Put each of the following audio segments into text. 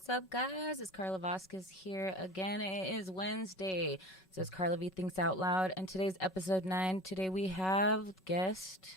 What's up, guys? It's Carla Vasquez here again. It is Wednesday. So it's Carla V Thinks Out Loud. And today's episode 9. Today we have guest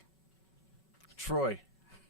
Troy.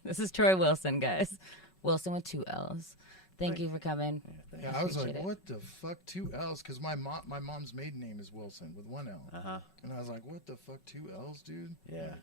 This is Troy Willson, guys. Willson with 2 L's. Thank you for coming. Yeah, I was like, what the fuck, 2 L's? Because my mom's maiden name is Willson with 1 L. And I was like, what the fuck, 2 L's, dude? Yeah.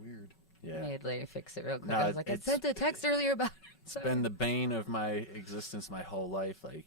Weird. Yeah. I made Larry fix it real quick. No, I was like, I sent a text earlier about it. It's been the bane of my existence my whole life. Like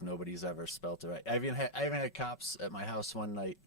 nobody's ever spelt it right. I even had cops at my house one night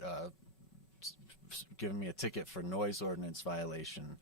giving me a ticket for noise ordinance violation.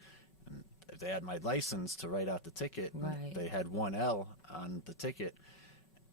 And they had my license to write out the ticket. Right. They had 1 L on the ticket.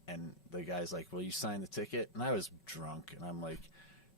And the guy's like, will you sign the ticket? And I was drunk. And I'm like,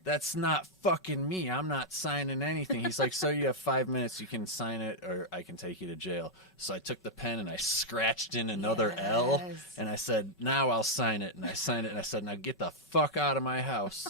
that's not fucking me. I'm not signing anything. He's like, so you have 5 minutes. You can sign it or I can take you to jail. So I took the pen and I scratched in another L. And I said, now I'll sign it. And I signed it. And I said, now get the fuck out of my house.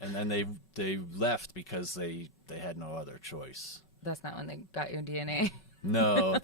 And then they left because they had no other choice. That's not when they got your DNA. No,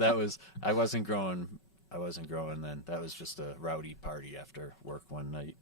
I wasn't growing then. That was just a rowdy party after work one night.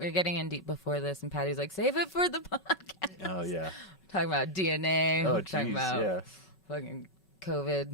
We were getting in deep before this, and Patty's like, save it for the podcast. Oh, yeah. Talking about DNA. Oh, talking geez, about yeah. fucking COVID,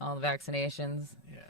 all the vaccinations. Yeah.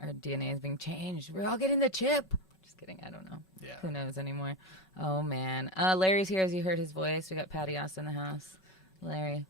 Our DNA is being changed. We're all getting the chip. Just kidding. I don't know. Yeah. Who knows anymore? Oh, man. Larry's here, as you heard his voice. We got Patty Oss in the house. Larry,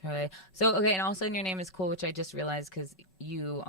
Troy. So, okay, and also your name is cool, which I just realized because you're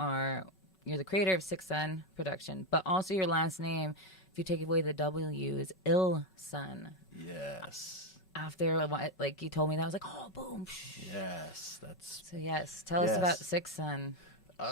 the creator of Six Sun Production, but also your last name, if you take away the W, is Illson. Yes. After, like, you told me that, I was like, oh, boom. Yes, that's... So, yes, tell us about Six Sun.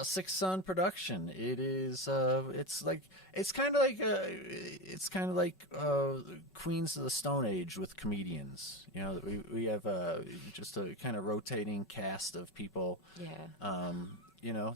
Six Sun Production. It is, it's kind of like Queens of the Stone Age with comedians. You know, we have just a kind of rotating cast of people. Yeah. You know,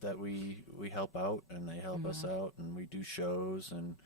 that we help out and they help us out, and we do shows and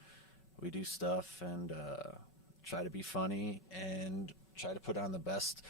we do stuff and try to be funny and try to put on the best.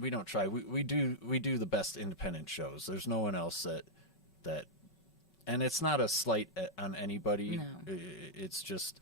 We don't try. We do the best independent shows. There's no one else that and it's not a slight on anybody. No. It's just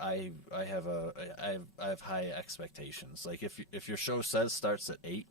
I have high expectations. Like if your show starts at 8,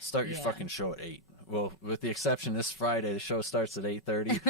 start your fucking show at 8. Well, with the exception this Friday, the show starts at 8:30.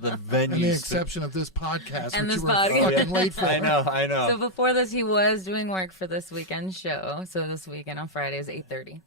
The venue. And the exception of this podcast, and which this you were podcast. fucking late for. I know. So before this, he was doing work for this weekend show. So this weekend on Friday is 8:30.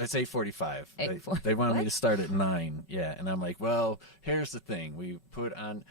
It's 8:45. 8:45. They wanted me to start at 9. Yeah, and I'm like, well, here's the thing. We put on.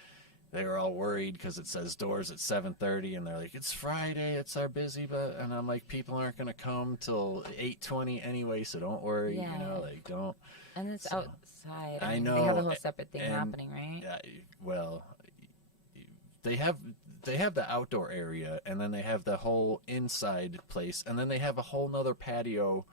They were all worried because it says doors at 7:30, and they're like, it's Friday, it's our busy, and I'm like, people aren't gonna come till 8:20 anyway, so don't worry. Yeah. You know, like don't. And it's outside. I know. They have a whole separate thing happening, right? Well, they have the outdoor area, and then they have the whole inside place, and then they have a whole nother patio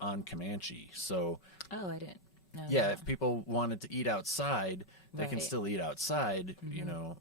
on Comanche. So. Oh, I didn't know. Yeah, that. if people wanted to eat outside, they can Right. still eat outside. You know,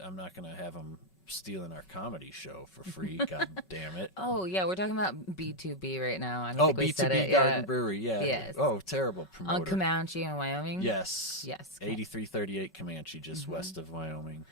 I'm not gonna have them stealing our comedy show for free. God damn it. Oh, yeah, we're talking about B2B right now. I don't Oh, think we said B2B it. Garden Yeah. Brewery, yeah. Yes. Oh, terrible promoter. On Comanche in Wyoming? Yes. Yes. 8338 Comanche, just west of Wyoming.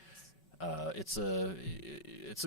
It's a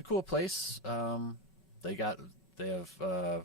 cool place. They have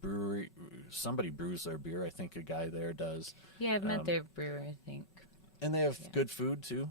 brewery. Somebody brews their beer. I think a guy there does. Yeah, I've met their brewer, I think. And they have good food too.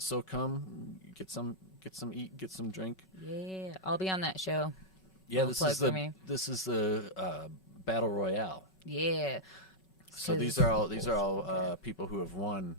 So come get some eat, get some drink. Yeah, I'll be on that show. Yeah, Little plug this is the Battle Royale. Yeah. So these are all people who have won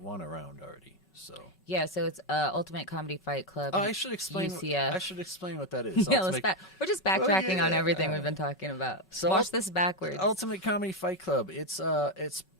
around already. So yeah, so it's Ultimate Comedy Fight Club. I should explain. UCF. I should explain what that is. Yeah, we're just backtracking on yeah, everything we've been talking about. So watch this backwards. Ultimate Comedy Fight Club. It's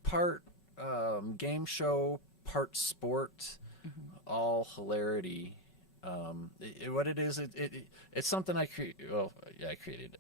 part game show, part sport, all hilarity. What it is, it's something I created. Well, yeah, I created.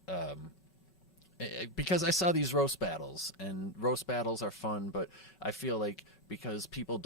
Because I saw these roast battles, and roast battles are fun, but I feel like because people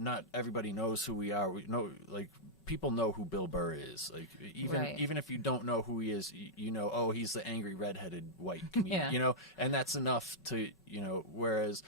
not everybody knows who we are. We know, like, people know who Bill Burr is. Like, even if you don't know who he is, you know, oh, he's the angry redheaded white comedian, you know, and that's enough to, you know, whereas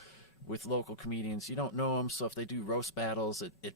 with local comedians, you don't know them, so if they do roast battles, it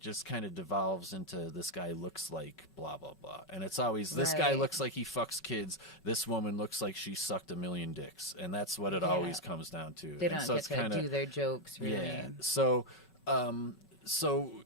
just kind of devolves into this guy looks like blah blah blah, and it's always this guy looks like he fucks kids, this woman looks like she sucked a million dicks, and that's what it always comes down to. They don't get to do their jokes, really. Yeah. So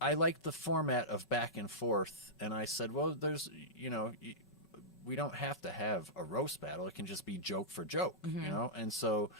I like the format of back and forth, and I said, well, there's, we don't have to have a roast battle. It can just be joke for joke, And so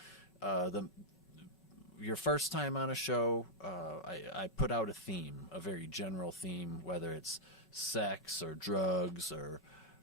your first time on a show, I put out a theme, a very general theme, whether it's sex or drugs or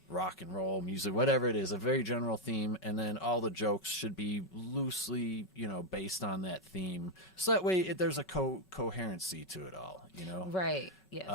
rock and roll music, whatever it is, a very general theme, and then all the jokes should be loosely, based on that theme. So that way there's a coherency to it all, Right, yes.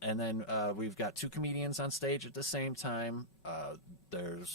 And then we've got 2 comedians on stage at the same time.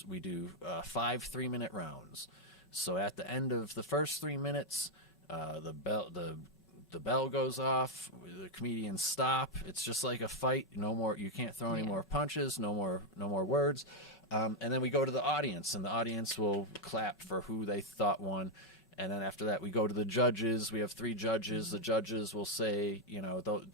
We do 5 3-minute rounds. So at the end of the first 3 minutes, the bell goes off, the comedians stop. It's just like a fight. No more. You can't throw any more punches. No more words. And then we go to the audience, and the audience will clap for who they thought won. And then after that, we go to the judges. We have 3 judges. The judges will say,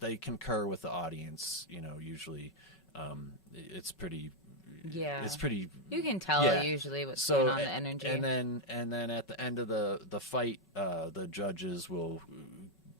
they concur with the audience. Usually, it's pretty. Yeah, it's pretty. You can tell usually what's going on, the energy. And then at the end of the fight, the judges will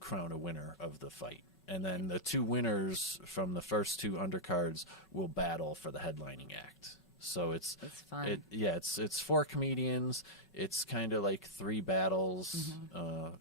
crown a winner of the fight, and then the 2 winners from the first 2 undercards will battle for the headlining act. So it's fun. It's 4 comedians. It's kind of like 3 battles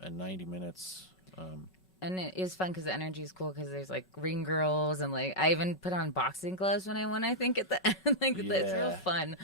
and 90 minutes. And it is fun because the energy is cool because there's like ring girls and like I even put on boxing gloves when I won. I think at the end, that's real fun.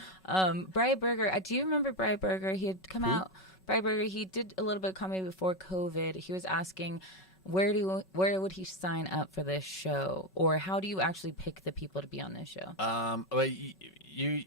Bri Berger, do you remember Bri Berger? He had come out. Bri Berger, he did a little bit of comedy before COVID. He was asking where would he sign up for this show, or how do you actually pick the people to be on this show? Well, you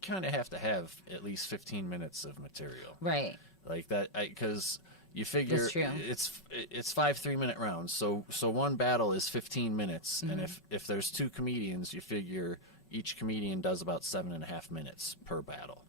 kind of have to have at least 15 minutes of material, right? Like that, because. You figure it's 5 3-minute rounds, so one battle is 15 minutes, and if there's 2 comedians, you figure each comedian does about 7.5 minutes per battle.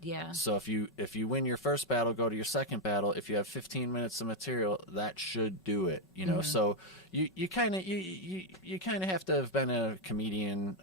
Yeah. So if you win your first battle, go to your second battle. If you have 15 minutes of material, that should do it. So you kind of have to have been a comedian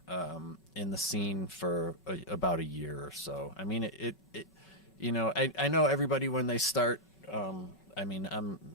in the scene for about a year or so. I mean I know everybody when they start. I'm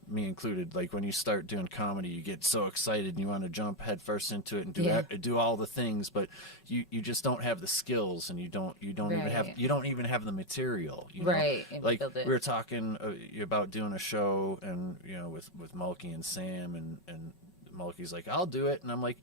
me included. Like when you start doing comedy, you get so excited and you want to jump headfirst into it and do all the things, but you just don't have the skills, and you don't even have the material. Right. Like we were talking about doing a show, and with Mulkey and Sam, and Mulkey's like, I'll do it, and I'm like,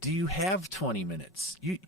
do you have 20 minutes? You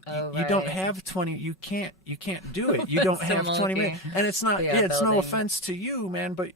don't have 20. You can't do it. You don't have 20 minutes. And it's not. It's no offense to you, man. But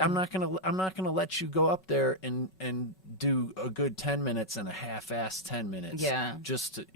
I'm not gonna let you go up there and do a good 10 minutes and a half-ass 10 minutes. Yeah. Just to,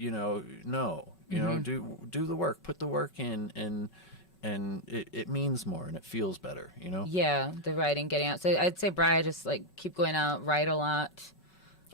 no. Do the work. Put the work in, and it means more and it feels better. Yeah, the writing, getting out. So I'd say, Bri, just like keep going out, write a lot.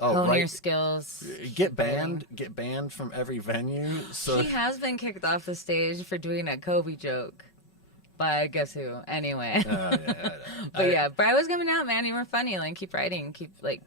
Hone your skills. Get banned from every venue. So he has been kicked off the stage for doing a Kobe joke. By guess who? Anyway. But Bri was coming out, man. You were funny. Like keep writing,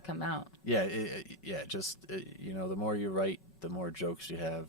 come out. Yeah, the more you write, the more jokes you have.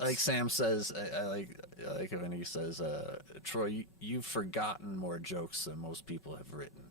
Like Sam says, I like it when he says, Troy, you've forgotten more jokes than most people have written.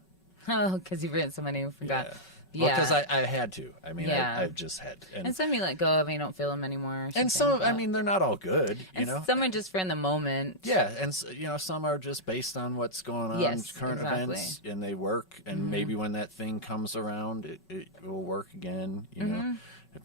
Oh, because you've written so many, you forgot. Yeah. Well, because I had to. I mean, I've just had. And some you let go of, and you don't feel them anymore. And some, they're not all good, Some are just for in the moment. Yeah, and, some are just based on what's going on, current events, and they work, and maybe when that thing comes around, it will work again,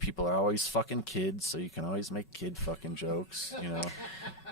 People are always fucking kids, so you can always make kid fucking jokes,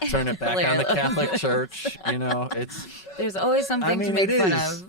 Turn it back on the Catholic Church, There's always something to make fun of.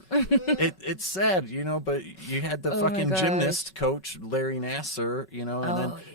It's sad, but you had the fucking gymnast coach, Larry Nassar,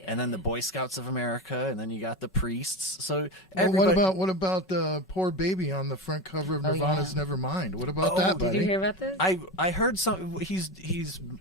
and then the Boy Scouts of America, and then you got the priests. So what about the poor baby on the front cover of Nirvana's Nevermind? What about that, buddy? Did you hear about this? I heard some. He's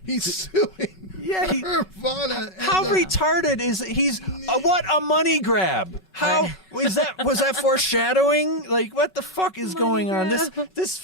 suing. Yeah, Nirvana. how retarded is he's what a money grab? How was that? Was that foreshadowing? Like, what the fuck is going on? This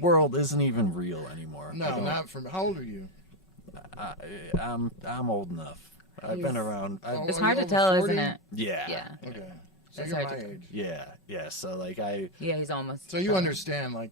world isn't even real anymore. No, not from. How old are you? I'm old enough. I've been around. It's hard to tell, 40? isn't it? Yeah. Yeah. Okay. So It's you're hard my to- age. Yeah. So like Yeah, he's almost. So you understand, like,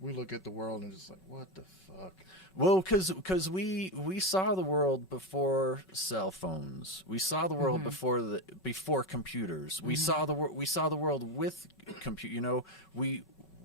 we look at the world and just like, what the fuck? Well, because we saw the world before cell phones. We saw the world before computers. We saw the world with compute. You know, we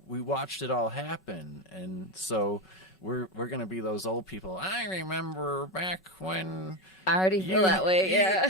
watched it all happen, and so we're gonna be those old people. I remember back when I already feel that way. Yeah.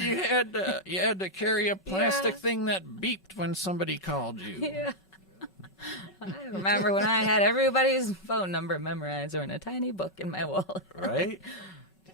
you had to carry a plastic thing that beeped when somebody called you. Yeah. I remember when I had everybody's phone number memorized or in a tiny book in my wallet. Right?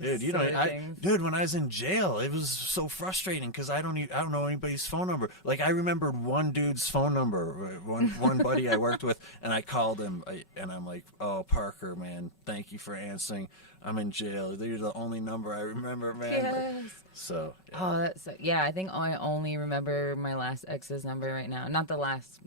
Dude, you know, Silly things. when I was in jail, it was so frustrating because I don't know anybody's phone number. Like, I remembered one dude's phone number, one buddy I worked with, and I called him, and I'm like, "Oh, Parker, man, thank you for answering. I'm in jail. You're the only number I remember, man." Yes. So. Oh, that's yeah. I think I only remember my last ex's number right now. Not the last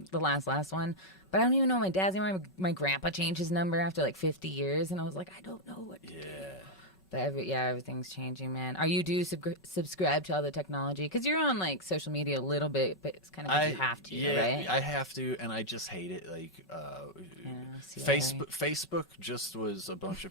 one. But I don't even know my dad's number. My grandpa changed his number after like 50 years, and I was like, I don't know what. Yeah. But everything's changing, man. Are you subscribe to all the technology? Because you're on like social media a little bit, but it's kind of like you have to, right? I have to, and I just hate it. Like, CIA. Facebook just was a bunch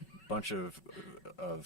of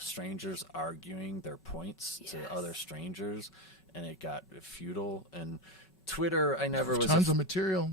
strangers arguing their points to other strangers, and it got futile. And Twitter, I never was Tons of material.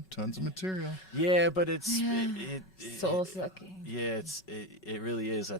Yeah, but it's Soul sucking. Yeah, it really is.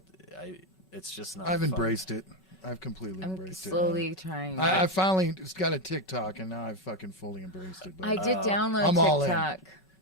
It's just not. I've fun. embraced it. I've completely I'm embraced it. slowly trying. I finally just got a TikTok, and now I've fucking fully embraced it. But I did download I'm all in. TikTok.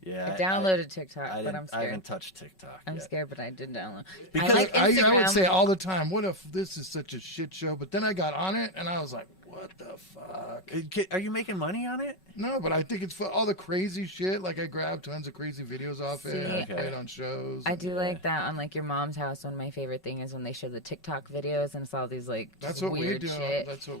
Yeah, I downloaded TikTok, but I I'm scared. haven't touched TikTok. I'm yet. scared, but I did download. Because I like I Instagram. would say all the time, what if this is such a shit show? But then I got on it, and I was like, what the fuck? Are you making money on it? No, but I think it's for all the crazy shit. Like, I grabbed tons of crazy videos off it. I See, play it on shows. I do like that on like your mom's house. One of my favorite thing is when they show the TikTok videos and it's all these like That's just what we weird do. shit. That's what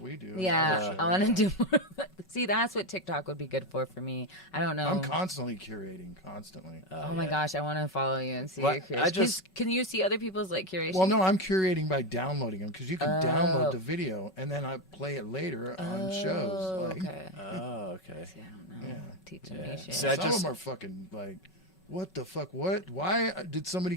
we do. Yeah, I want to do more. Of that. See, that's what TikTok would be good for me. I don't know. I'm constantly curating, constantly. Oh my gosh, I want to follow you and see Well, your curation. I just- Can you see other people's like curation? Well, no, I'm curating by downloading them because you can Oh. download the video and then I play it later on shows. Like, Okay. Oh, okay. See, I don't know. Yeah. Teaching Yeah. me shit. See, I some just- of them are fucking like, what the fuck? What? Why did somebody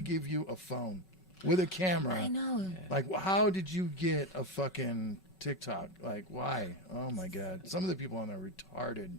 give you a phone with a camera? I know. Like, how did you get a fucking TikTok? Like, why? Oh my god! Some of the people on there are retarded.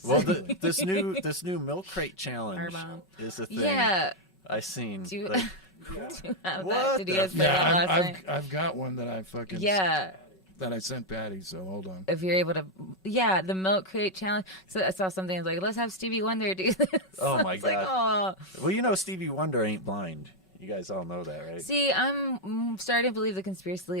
Well, this new milk crate challenge Bomb. is a thing. Yeah. I seen. Do you, like, do you have What that? Did you the guys play that Yeah, last night? I've got one that I fucking Yeah. that I sent Patty. So hold on. If you're able to, yeah, the milk crate challenge. So I saw something like, let's have Stevie Wonder do this. Oh my It's like, God. oh. Well, you know Stevie Wonder ain't blind. You guys all know that, right? See, I'm starting to believe the conspiracy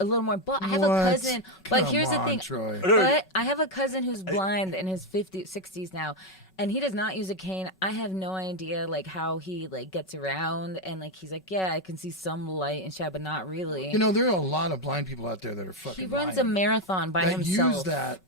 a little more, but I have What? a cousin. But Come here's the on, thing. Troy. But I have a cousin who's blind in his 50s, 60s now, and he does not use a cane. I have no idea like how he like gets around, and like he's like, yeah, I can see some light and shadow, but not really. You know, there are a lot of blind people out there that are fucking. He runs lying. a marathon by that himself. use that.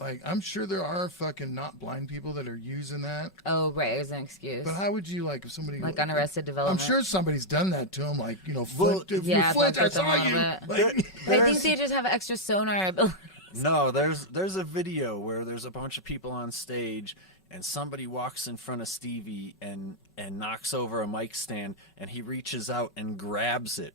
Like, I'm sure there are fucking not blind people that are using that. Oh, right, it was an excuse. But how would you, like, if somebody... Like on Arrested I'm Development. sure somebody's done that to him, like, you know, Well, Flint, yeah, Flint, I bump them saw a you. little bit. Like, I think they just have extra sonar ability. No, there's a video where there's a bunch of people on stage and somebody walks in front of Stevie and knocks over a mic stand and he reaches out and grabs it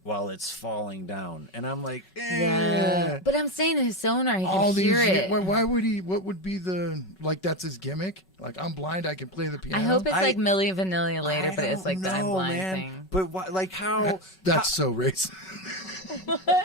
while it's falling down. And I'm like, Yeah. But I'm saying his sonar, he all can these... hear it. Why would he... What would be the... Like, that's his gimmick? Like, I'm blind, I can play the piano? I hope it's like Milli Vanilli later, I but it's don't like the I'm know, blind man. thing. But why, like how... That's so racist.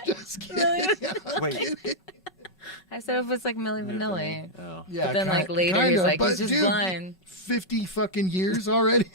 Just kidding. Wait. I said if it's like Milli Vanilli. Oh. Yeah, But then like later he's like, he's just blind. 50 fucking years already?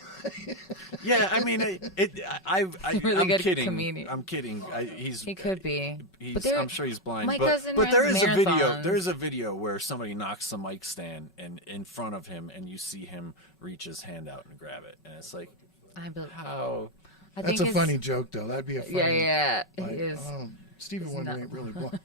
Yeah, I mean, Really I'm good kidding. comedian. I'm kidding. He could be. He's, But there- I'm sure he's blind. my but cousin but there runs is a video. marathons. There is a video where somebody knocks the mic stand and in front of him, and you see him reach his hand out and grab it, and it's like, I believe. how? I That's think a it's- funny joke, though. That'd be a funny... Yeah, Like, he is. oh, Stevie Wonder ain't really blind.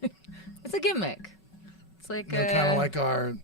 It's a gimmick. It's like kind of like our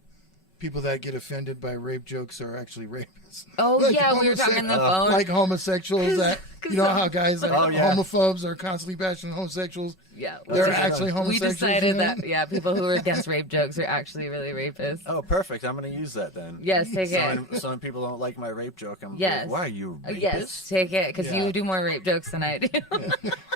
people that get offended by rape jokes are actually rapists. Oh, like yeah, we were talking on the phone. Like homosexuals that, you know how guys that Oh, yeah. homophobes are constantly bashing homosexuals? Yeah. They're actually We homosexuals. decided that, yeah, people who are against rape jokes are actually really rapists. Oh, perfect. I'm going to use that then. Yes, take So it. when people don't like my rape joke, I'm Yes. like, why are you a rapist? Yes, take it, because Yeah. you do more rape jokes than I do.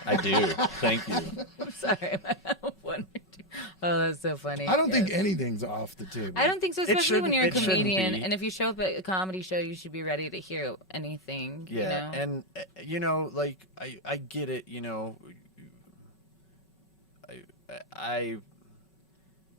I do. Thank you. I'm sorry. One or two. Oh, that's so funny. I don't think Yes. anything's off the table. I don't think so, especially when you're a it shouldn't comedian. be. And if you show up at a comedy show, you should be ready to hear anything. Yeah, You know? and you know, like I get it. You know,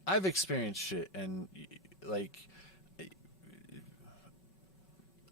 I've experienced shit, and like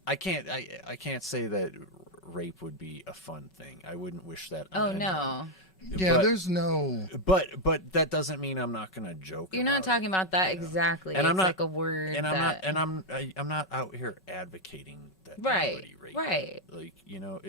I can't say that rape would be a fun thing. I wouldn't wish that. on Oh anyone. no, Yeah, But- there's no. But that doesn't mean I'm not gonna joke. you're about not talking about that exactly. And it's I'm not- like a word. And I'm that... not, and I'm not out here advocating that Right, anybody rape. right. Like, you know,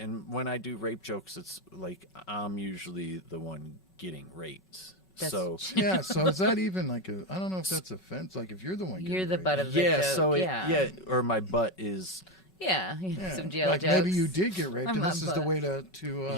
and when I do rape jokes, it's like I'm usually the one getting raped. That's So Yeah, so is that even like a? I don't know if that's offense. Like if you're the one. You're getting the raped. butt of the yeah, joke. so yeah. or my butt is. Yeah, Yeah, some jail like jokes. maybe you did get raped, I'm and not this is the butt. way to.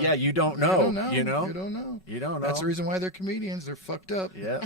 Yeah, you don't You know. don't know. You know. You don't know. You don't know. That's the reason why they're comedians. They're fucked up. Yeah.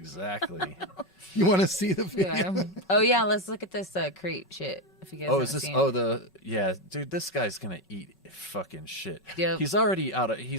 Exactly. You want to see the video? Yeah. Oh yeah, let's look at this crate shit. If you guys Oh, haven't is this? seen Oh, it. yeah, dude. This guy's gonna eat fucking shit. Yep. He's already out of. He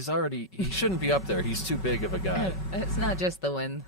shouldn't be up there. He's too big of a guy. It's not just the wind.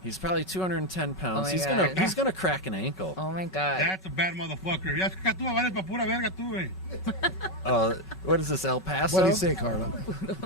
He's probably 210 pounds. my He's God. gonna crack an ankle. Oh my god. That's a bad motherfucker. Ya que tú vales pa' pura verga tú, güey. What is this, El Paso? What do you say, Carla?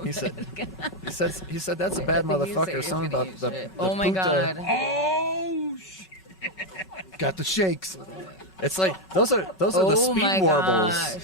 He said that's a bad I think you motherfucker. said Something you're about gonna the. eat shit. the Oh my puta. god. Oh, shit. Got the shakes. It's like those are the Oh speed my warbles. gosh.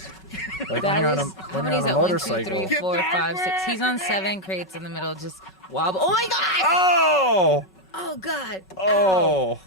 Like when That you're on a, is, how when many you're is on a it? 1, 2, motorcycle. 3, 4, 5, 6. He's on 7 crates in the middle, just wobble. Oh my god! Oh! Oh god! Oh!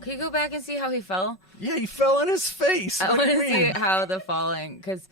Can you go back and see how he fell? Yeah, he fell on his face. I What do want you to see mean? how the falling, because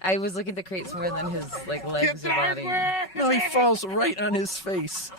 I was looking at the crates more than his like legs or body. No, he falls right on his face.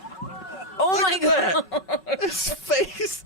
Oh Look my at god! that.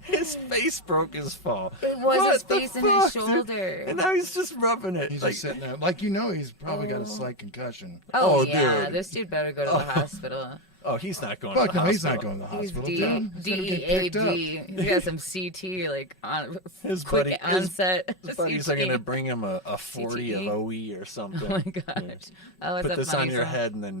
His face broke his fall. It was What his the face and his fuck, dude? shoulder. And now he's just rubbing it. He's like, just sitting there, like he's probably got a slight concussion. Oh, Oh, yeah, dude. this dude better go to the hospital. oh, he's not going Fuck to the no, he's not hospital. going to the He's hospital. dude. He's gonna get picked up. DEAG. He's got some CT, like on His quick buddy- onset. His buddies are CT. going to bring him a 40 of CTE. OE or something. Oh my gosh! Oh, it's Put a this funny on your song. head and then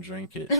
drink it.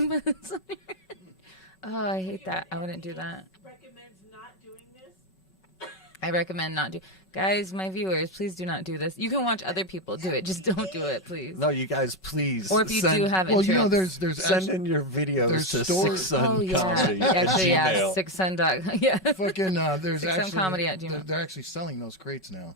Oh, I hate that. I wouldn't do that. Recommends not doing this. I recommend not do. Guys, my viewers, please do not do this. You can watch other people do it. Just don't do it, please. No, you guys, please. Or if you send, do have Well, interest. you know, there's send actually, in your videos there's to stories- Six Sun Oh yeah, Comedy at actually yeah, Gmail. Six Sun Dog. Yeah. fucking there's Six Sun actually Comedy at Gmail. they're actually selling those crates now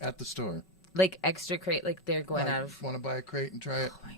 at the store. Like extra crate, like they're going out of. Want to buy a crate and try it? Oh my god.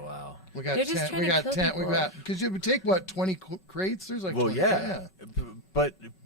Oh wow. We got They're just 10. trying We to got kill 10. We people. got because it would take what 20 crates. There's like Well, 20, yeah.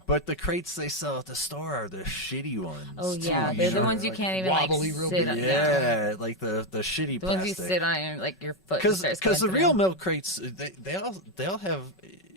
But the crates they sell at the store are the shitty ones. Oh yeah, too, they're you the know? ones you like can't even like wobbly real sit good. on. Yeah, like the shitty The ones you plastic. sit on and like your foot. Because starts the going real through. milk crates they all have,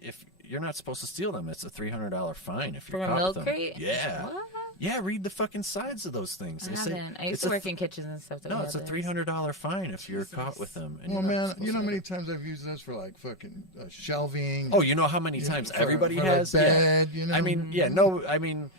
if you're not supposed to steal them, it's a $300 fine if you're From a caught milk with them. crate. Yeah. What? Yeah, read the fucking sides of those things. I They say haven't. I used it's to a work in kitchens and stuff. That no, we it's a had this. $300 fine if you're caught with them. and Well, you're not man, supposed you know how to. many times I've used this for like fucking shelving. Oh, you know how many you know, times for- everybody for, like, has? bed. Yeah. You know. I mean, yeah, no, I mean,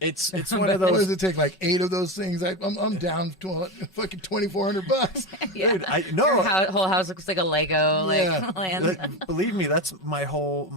it's one of what does those. it take? Like 8 of those things. I'm down to fucking $2,400. Yeah. Dude, I Your no. whole house looks like a Lego Yeah. land. Believe me, that's my whole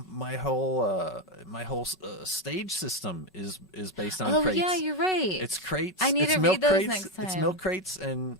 stage system is based on Oh crates. yeah, you're right. It's crates. I need it's to milk read those crates. next It's time. milk crates and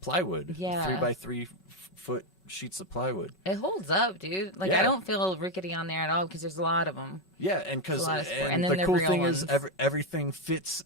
plywood. Yeah. 3x3 foot sheets of plywood. It holds up, dude. Like Yeah. I don't feel rickety on there at all because there's a lot of them. Yeah, and because It's a lot of sport. And and then the they're cool real thing is ones. everything fits.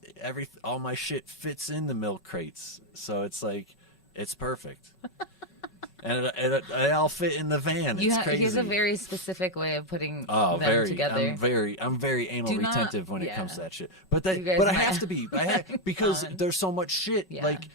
All my shit fits in the milk crates, so it's like it's perfect. And it all fit in the van. It's crazy. He's a very specific way of putting Oh, them very. together. I'm very anal Do not- retentive when it yeah. comes to that shit. But You guys I might- have to be. Because Fine. there's so much shit. Yeah. Like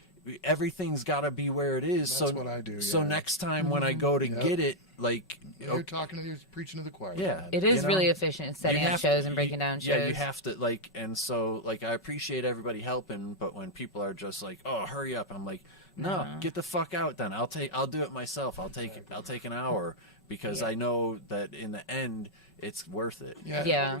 everything's got to be where it is. That's what I do. So yeah. next time when I go to get it, like You're talking to you're preaching to the choir. yeah, It is really efficient setting you up have- shows and breaking down shows. Yeah, you have to like, and so like I appreciate everybody helping, but when people are just like, "Oh, hurry up," I'm like, "No, get the fuck out." Then I'll do it myself. I'll take an hour because I know that in the end it's worth it. Yeah.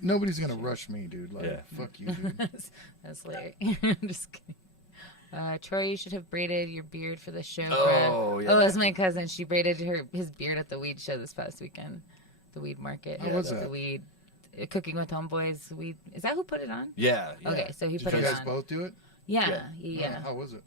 Nobody's gonna rush me, dude. Like, Yeah. fuck you, dude. That's Larry. I'm just kidding. Troy, you should have braided your beard for the show. Oh, Brad. yeah. Oh, that's my cousin. She braided his beard at the weed show this past weekend. The weed market. How was The that? weed. Cooking with Homeboys. Weed. Is that who put it on? Yeah. Okay, so he Did put you it guys on. both do it? Yeah. How was it?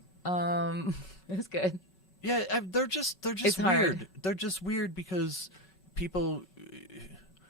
It was good. Yeah, they're just It's weird. hard. They're just weird because people.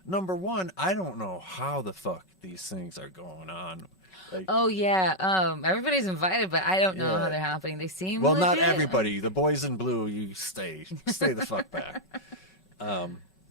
Number one, I don't know how the fuck these things are going on. Like, Oh yeah. Everybody's invited, but I don't know Yeah. how they're happening. They seem well, not legit. everybody. The boys in blue, you stay the fuck back.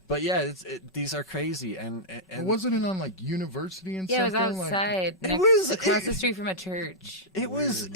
But yeah, these are crazy, and Wasn't it on like university and Yeah, it was something? outside. was- across the street from a church. it was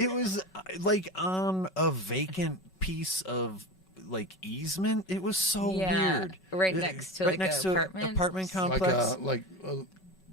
like on a vacant piece of like easement. It was so Yeah, weird. right next to, right like, next a to apartment. apartment Like complex.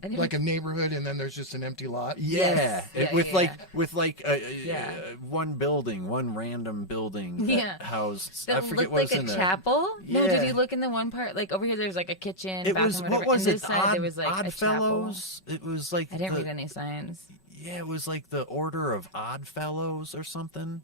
I didn't like a neighborhood, and then there's just an empty lot. Yeah, Yes. Yeah, with yeah, like yeah. with like Yeah. one random building that Yeah. housed. That I forget looked what like was a in there. chapel. No, Yeah. did you look in the one part? Like over here, there's like a kitchen. It bathroom, was whatever. what was and it? this side, there was like a chapel. Oddfellows. It was like I didn't read any signs. Yeah, it was like the Order of Oddfellows or something.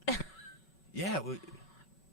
Yeah.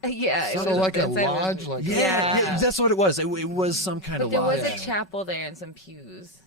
Yeah, it So was like a inside was- lodge, like Yeah, that's what it was. It was some kind But of there was lodge. a chapel there and some pews.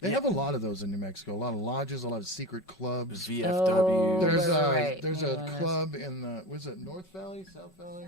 They have a lot of those in New Mexico. A lot of lodges, a lot of secret clubs. VFW. Oh, There's right. there's Yeah, a yes. club in the was it North Valley, South Valley?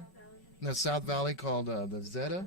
In the South Valley called the Zeta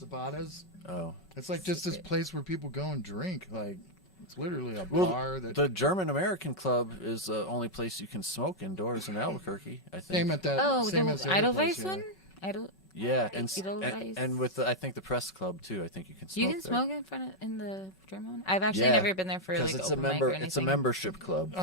Zapatas. Oh. It's like just this place where people go and drink. Like it's literally a Well, bar that the German American Club is the only place you can smoke indoors in Albuquerque, I think. same at that. Oh, same the as the other place, Edelweiss yeah. one? Idol. Yeah, and Edelweiss? with the, I think the press club too. I think you can smoke. You can there. smoke in front of in the German one. I've actually Yeah, never been there for like because it's a open mic member. or anything. It's a membership club.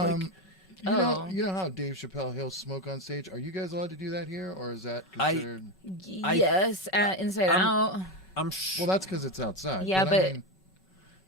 You know how Dave Chappelle he'll smoke on stage. Are you guys allowed to do that here, or is that considered? Yes, Inside Out. I'm Well, that's because it's outside. Yeah, I but- mean,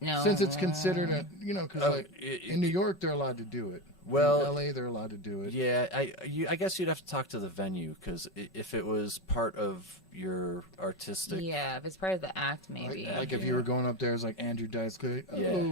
No. since it's considered a, because like it- in New York they're allowed to do it. Well, in LA they're allowed to do it. Yeah, I guess you'd have to talk to the venue because if it was part of your artistic. Yeah, if it's part of the act, maybe. Like if you were going up there as like Andrew Dice Clay, Yeah.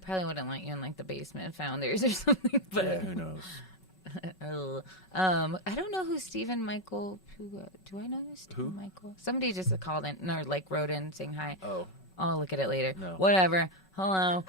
Probably wouldn't let you in like the basement Founders or something. But Yeah, who knows? I don't know who Stephen Michael. Do I know who Stephen Who? Michael? Somebody just called in or like wrote in saying hi. Oh, I'll look at it later. No. Whatever. Hello.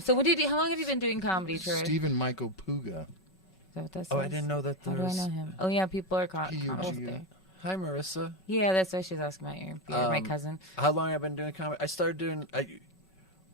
So what did you? How long have you been doing comedy, Troy? Stephen Michael Puga. Is that what that I says? didn't know that How there do I was. know him? Oh yeah, people are P-U-G-U. comments there. Hi, Marissa. Yeah, that's why she's asking about your beard, my Um, cousin. How long I've been doing comedy? I started doing.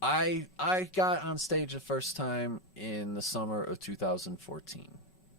I got on stage the first time in the summer of 2014.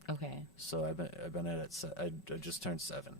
Okay, So I've been at it. I just turned 7.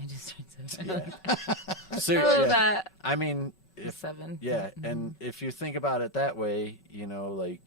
I just turned 7. Yeah. So, Oh, yeah. that I mean, is 7. yeah, and if you think about it that way, like,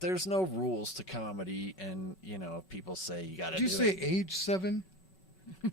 there's no rules to comedy, and people say you got to. Did you do say it. age 7?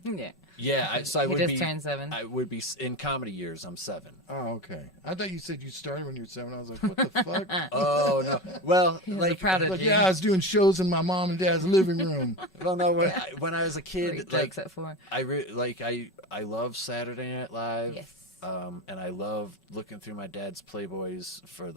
Yeah. Yeah, so I He would just be. turned 7. I would be in comedy years. I'm 7. Oh, okay. I thought you said you started when you were 7. I was like, what the fuck? Oh no. Well, He was like, a prodigy. Like, yeah, I was doing shows in my mom and dad's living room. well, no. When I was a kid, Great like, jokes at 4. I love Saturday Night Live. Yes. And I love looking through my dad's Playboys for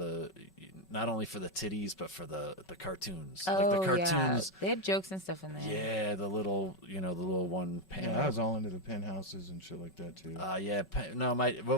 not only for the titties but for the cartoons. Oh, like the yeah. cartoons. They had jokes and stuff in there. Yeah, the little one panel. Yeah, I was all into the penthouses and shit like that too. Yeah,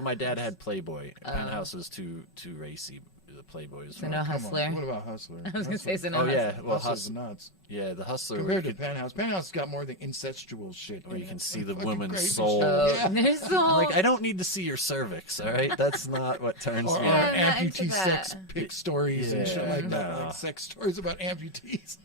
my dad had Playboy. Penthouse was too racy. The Playboys. So were- no Come on, Hustler. What about Hustler? I was gonna say so no Oh Hustler. yeah, well Hustler's nuts. yeah, the Hustler. Compared to could- Penthouse, Penthouse got more than incestual shit. Where you in can it. see the Fucking woman's crazy soul. shit. Oh, Yeah. there's so like, I don't need to see your cervix. All right, that's not what turns Or me Yeah, on. I'm not into amputee sex that. pic stories and shit Yeah, like that. no. Like sex stories about amputees.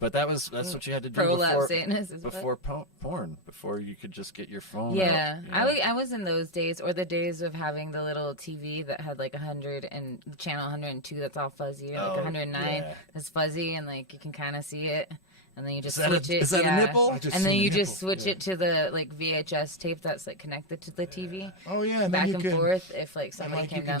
But that's what you had to do Pro lab before Satanist is what? before porn. Before you could just get your phone. Yeah, out, I was in those days, or the days of having the little TV that had like 100 and channel 102 that's all fuzzy, or like Oh, 109 yeah. that's fuzzy, and like you can kind kind of see it, and then you just Is that switch it. is that a nipple? I just And then seen you the just nipple. switch it to the like VHS tape that's like connected to the TV, Oh yeah, and back then you and can, forth. If like and somebody like you came can down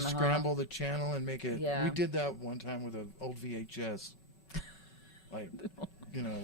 the hall. scramble the channel and make it. Yeah. We did that one time with an old VHS, like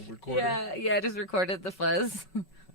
recorder. Yeah, just recorded the fuzz.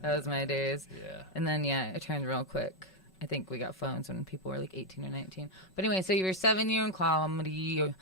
That was my days. Yeah. And then it turned real quick. I think we got phones when people were like 18 or 19. But anyway, so you were 7 year in comedy. You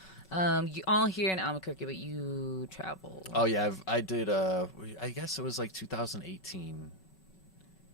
all here in Albuquerque, but you travel. Oh yeah, I did. I guess it was like 2018.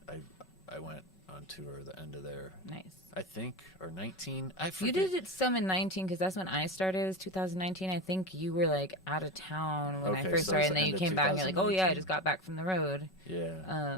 I went on tour the end of there. Nice. I think, or 19. I You forget. did it some in 19 because that's when I started. It was 2019. I think you were like out of town when I Okay, first so started, it's and then the you end of came back and you're like, oh yeah, I 2019. just got back from the road. Yeah.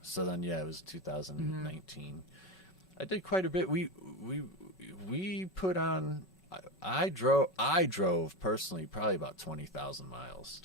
So then, yeah, it was 2019. I did quite a bit. We put on. I drove personally probably about 20,000 miles.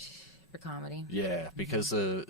For comedy. Yeah, because the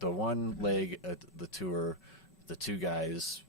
one leg at the tour, the two guys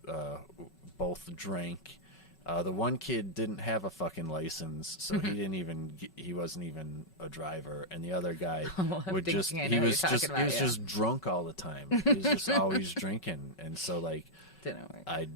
both drank. The one kid didn't have a fucking license, so he wasn't even a driver, and the other guy would just he was just drunk all the time. He was just always drinking, and so like Didn't work. I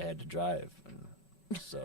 had to drive, and so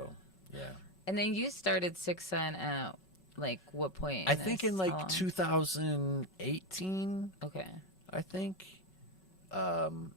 yeah. And then you started Six Sun at like what point? I think in like how long? 2018. Okay. I think, in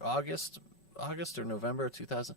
August or November 2000.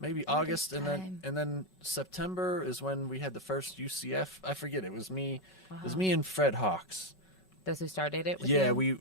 Maybe August, and then September is when we had the first UCF. I forget. It was me. It was me and Fred Hawks. That's who started it with Yeah, you? we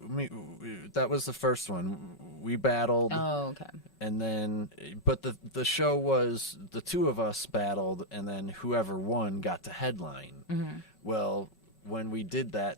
that was the first one. We battled, Oh, okay. and then but the show was the two of us battled, and then whoever won got to headline. Mm-hmm. Well, when we did that,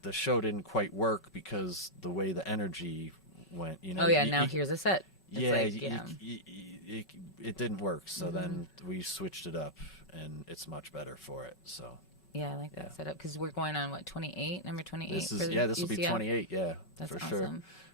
the show didn't quite work because the way the energy went. Oh yeah, now here's a set. It's Yeah, like, yeah. it didn't work. So then we switched it up, and it's much better for it. So Yeah, I like that setup because we're going on what 28, number 28. this is for this will be UCF? 28. Yeah, That's for awesome. sure.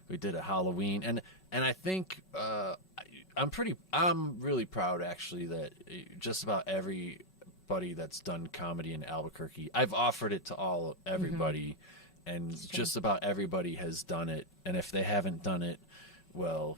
We did a Halloween, and I think I'm really proud actually that just about everybody that's done comedy in Albuquerque, I've offered it to everybody, and just about everybody has done it. And if they haven't done it, well,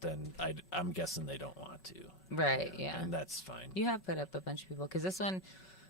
then I'm guessing they don't want to. Right. Yeah. And that's fine. You have put up a bunch of people because this one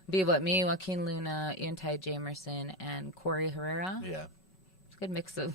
be what me, Joaquin Luna, Ian Ty Jamerson, and Corey Herrera. Yeah. It's a good mix of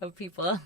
of people.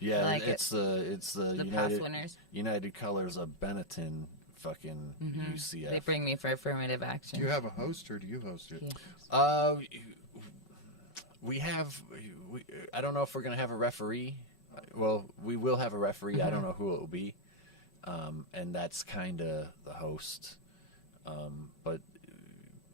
Yeah, I like it's the past winners. United Colors of Benetton fucking UCF. They bring me for affirmative action. Do you have a host or do you host it? Yeah. We have. I don't know if we're gonna have a referee. Well, we will have a referee. I don't know who it will be, and that's kind of the host. But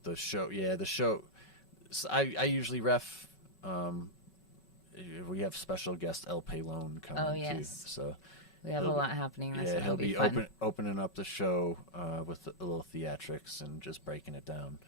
the show. So I usually ref. We have special guest El Pelon coming too. yes. So We have a lot happening. This yeah, one. he'll It'll be fun. opening up the show with a little theatrics and just breaking it down.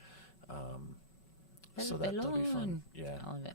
So that'll be fun. Yeah. All of it.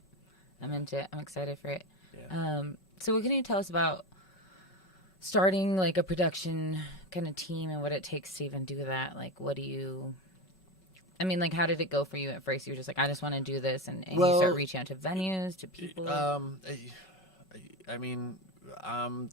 I'm into it. I'm excited for it. Yeah. So what can you tell us about starting like a production kind of team and what it takes to even do that? Like, what do you... I mean, like, how did it go for you at first? You were just like, I just want to do this, and you start reaching out to venues, to people. I mean, I'm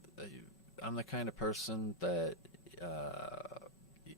the kind of person that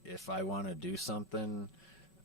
if I want to do something,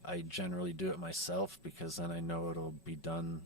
I generally do it myself because then I know it'll be done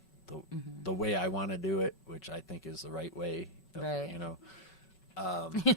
the way I want to do it, which I think is the right way. Right. You know. Always.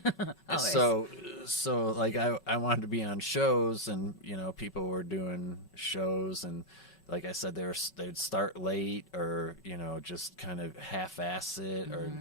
So like I wanted to be on shows, and people were doing shows, and like I said, they'd start late, or just kind of half-ass it, or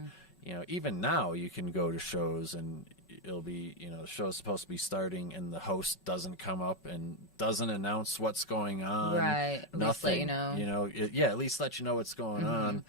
even now you can go to shows and it'll be the show's supposed to be starting and the host doesn't come up and doesn't announce what's going on. Right. At least let Nothing. you know. At least let you know what's going on.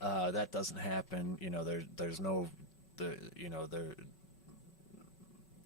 That doesn't happen. There's no.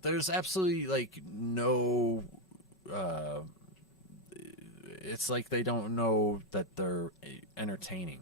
There's absolutely like no. It's like they don't know that they're entertaining.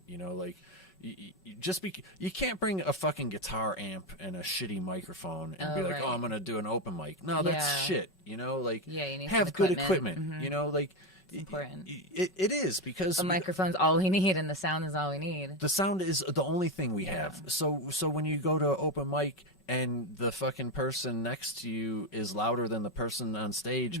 Like you can't bring a fucking guitar amp and a shitty microphone and be like, right. oh, I'm gonna do an open mic. No, that's shit. You know, like you need have some good equipment. You know, like it's important. It is because The microphone's all we need, and the sound is all we need. the sound is the only thing we have. So when you go to open mic and the fucking person next to you is louder than the person on stage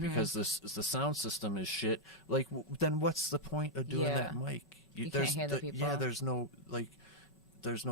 because the sound system is shit, like then what's the point of doing that mic? You can't hear the people. Yeah, there's no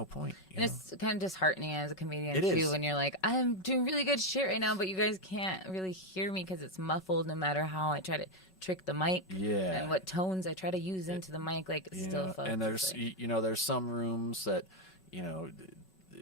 point. And it's kind of disheartening as a comedian It too is. when you're like, I'm doing really good shit right now, but you guys can't really hear me because it's muffled no matter how I try to trick the mic and what tones I try to use into the mic. Like, it's still fun. And there's there's some rooms that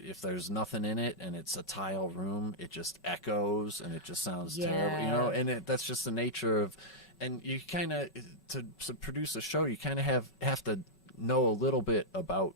if there's nothing in it and it's a tile room, it just echoes and it just sounds terrible, and that's just the nature of, and you kind of, to produce a show, you kind of have to know a little bit about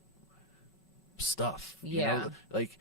stuff. You know? Like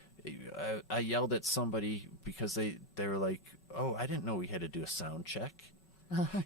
I yelled at somebody because they were like, oh, I didn't know we had to do a sound check.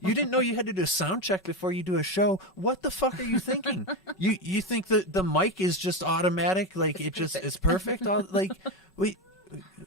You didn't know you had to do a sound check before you do a show? What the fuck are you thinking? You think that the mic is just automatic, like it just is perfect? Like we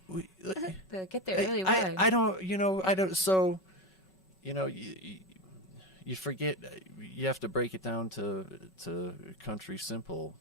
They get there really wide. I don't. So you forget. You have to break it down to country simple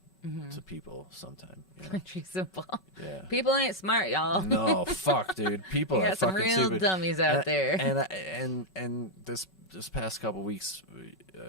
to people sometime. Country simple. Yeah. People ain't smart, y'all. No, fuck, dude. People You are got some fucking real stupid. dummies out there. And this past couple weeks,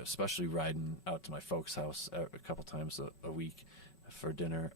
especially riding out to my folks' house a couple times a week for dinner,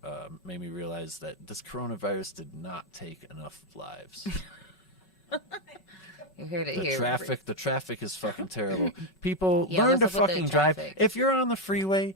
made me realize that this coronavirus did not take enough lives. You heard it here. The traffic is fucking terrible. People learn to what's up with the fucking drive. traffic? If you're on the freeway,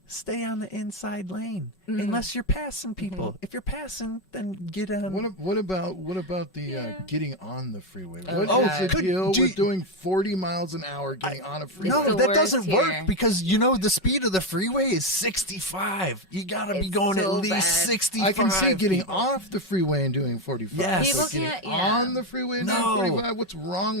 stay on the inside lane unless you're passing people. If you're passing, then get on. What about the getting on the freeway? What Oh, is the God. deal with doing 40 miles an hour getting on a freeway? It's No, the that worst doesn't here. work because the speed of the freeway is 65. You gotta be It's going so at least bad. 65. I can see getting people. off the freeway and doing 45. Yes. But People getting can't- on the freeway and No. doing 45? What's wrong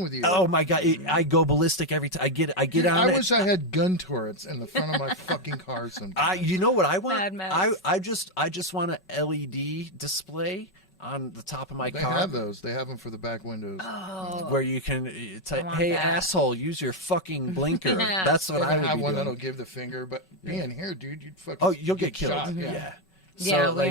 with you? Oh my god, I go ballistic every time. I get Dude, on I it. wish I had gun turrets in the front of my fucking car sometimes. You know what I want? Mad Max. I just want an LED display on the top of my They car. have those. They have them for the back windows. Oh, Where you can type, want hey that. asshole, use your fucking blinker. Yeah. That's what They I would have be one doing. that'll give the finger, but man, here, dude, you'd fucking. Oh, you'll get killed. shot. Yeah. yeah, So, we're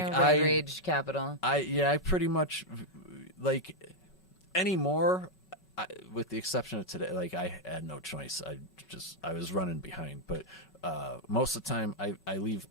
like, road rage capital. I pretty much like anymore, with the exception of today. Like I had no choice. I was running behind, but most of the time I leave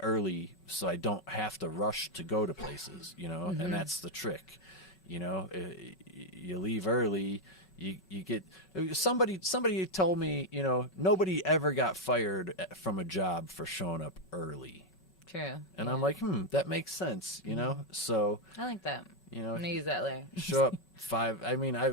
early so I don't have to rush to go to places. And that's the trick. You leave early. You get somebody told me nobody ever got fired from a job for showing up early. True. And I'm like, that makes sense, So, I like that. I'm know, gonna use that later. show up 5. I mean, I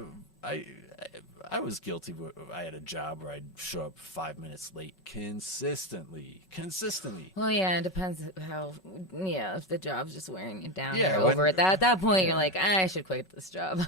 was guilty. I had a job where I'd show up 5 minutes late consistently. Well, yeah, it depends how. Yeah, if the job's just wearing you down, Yeah, you're when- over it. At that point, you're like, I should quit this job.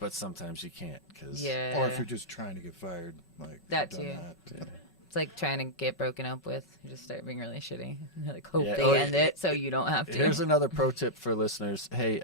But sometimes you can't because yeah. Or if you're just trying to get fired, like That I've done too. that. It's like trying to get broken up with. You just start being really shitty. Like hope Yeah, they end it so you don't have to. Here's another pro tip for listeners. Hey,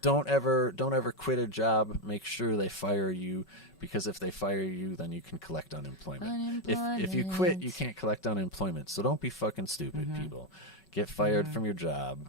don't ever quit a job. Make sure they fire you, because if they fire you, then you can collect unemployment. If you quit, you can't collect unemployment. So don't be fucking stupid, people. Get fired from your job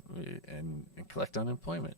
and collect unemployment.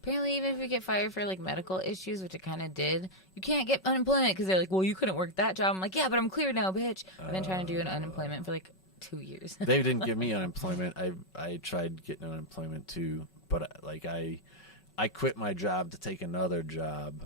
Apparently, even if you get fired for like medical issues, which it kind of did, you can't get unemployment because they're like, well, you couldn't work that job. I'm like, yeah, but I'm clear now, bitch. I've been trying to do an unemployment for like 2 years. They didn't give me unemployment. I tried getting unemployment too, but like I quit my job to take another job,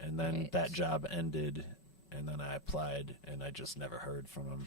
and then Right. that job ended, and then I applied, and I just never heard from them,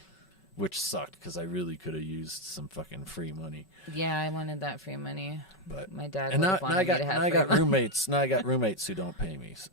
which sucked because I really could have used some fucking free money. Yeah, I wanted that free money. But My dad and would now, have now wanted I got me to have now I free got money. roommates. Now I got roommates who don't pay me. So.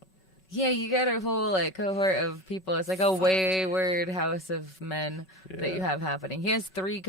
Yeah, you got a whole like cohort of people. It's like a wayward house of men that you have happening. He has three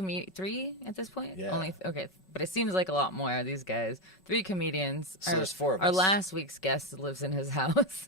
at this point. Yeah. Only okay, but it seems like a lot more. These guys, 3 comedians. So there's 4 of Our us. last week's guest lives in his house.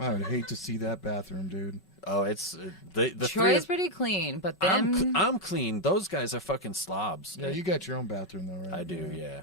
I would hate to see that bathroom, dude. Oh, it's the Troy's pretty clean, but then I'm clean. Those guys are fucking slobs. Yeah, you got your own bathroom though, right? I do. Yeah.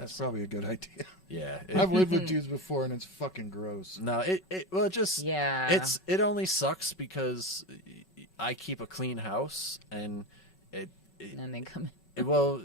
That's probably a good idea. Yeah. I've lived with dudes before, and it's fucking gross. No, it just it only sucks because I keep a clean house and and they come in. Well,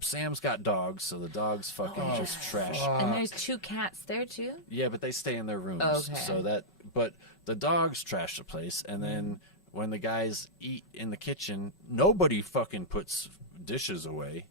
Sam's got dogs, so the dogs fucking just trash. And there's 2 cats there too. Yeah, but they stay in their rooms. Okay. But the dogs trash the place, and then when the guys eat in the kitchen, nobody fucking puts dishes away.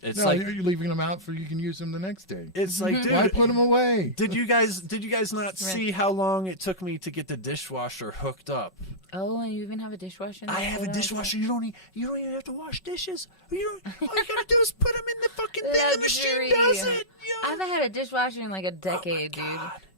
It's no, you're leaving them out for you can use them the next day. It's like, dude, why put them away? Did you guys not see how long it took me to get the dishwasher hooked up? Oh, and you even have a dishwasher? I have a dishwasher. You don't even have to wash dishes. All you gotta do is put them in the fucking thing. The machine does it. I haven't had a dishwasher in like a decade, dude.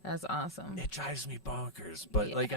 That's awesome. It drives me bonkers, but like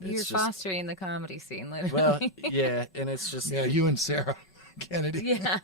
You're fostering the comedy scene, literally. Well, yeah, and it's just you and Sarah Kennedy. Yeah.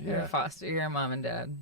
You're a foster. You're a mom and dad.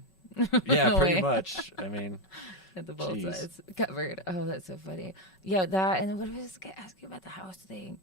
Yeah, pretty much. I mean, at the both sides covered. Oh, that's so funny. Yeah, that. And what was I asking about the house thing?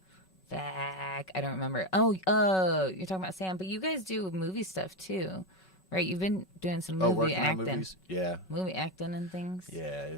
Back. I don't remember. Oh, you're talking about Sam, but you guys do movie stuff too, right? You've been doing some movie acting. Yeah. Movie acting and things. Yeah,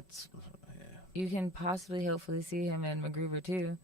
You can possibly, hopefully, see him in MacGruber too.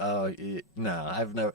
Oh no, I've never.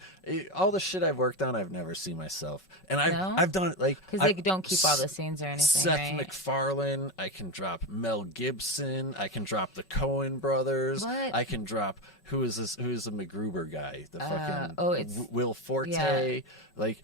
All the shit I've worked on, I've never seen myself, and I've done it like because they don't keep all the scenes or anything. Seth MacFarlane, I can drop Mel Gibson, I can drop the Coen brothers, I can drop who is the MacGruber guy, the fucking Will Forte, like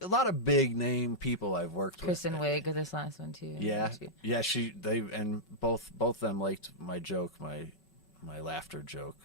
a lot of big name people I've worked with. Kristen Wiig with this last one too. Yeah, they both them liked my joke, my laughter joke.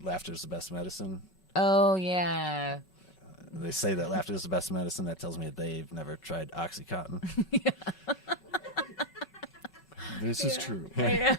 Laughter's the best medicine. Oh yeah. They say that laughter is the best medicine. That tells me that they've never tried OxyContin. This is true. Yeah.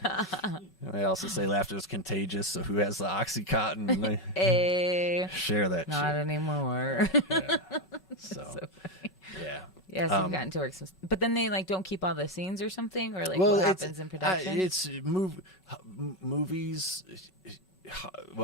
They also say laughter is contagious. So who has the OxyContin? And they share that. Not shit. Anymore. Yeah. So yeah. Yeah, so you've gotten to work some, but then they like don't keep all the scenes or something, or like what happens in production? It's movies.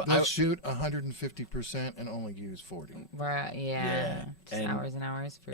They'll shoot 150% and only use 40. Right? Yeah. Just hours and hours for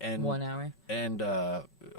and 1 hour. And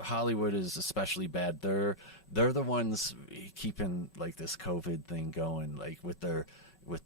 Hollywood is especially bad. They're the ones keeping like this COVID thing going, like with their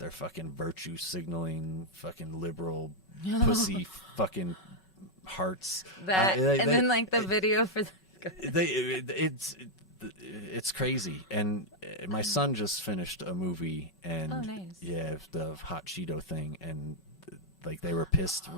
fucking virtue signaling, fucking liberal pussy fucking hearts. Then like the video for it's crazy. And my son just finished a movie, and the hot Cheeto thing, and like they were pissed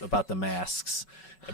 about the masks,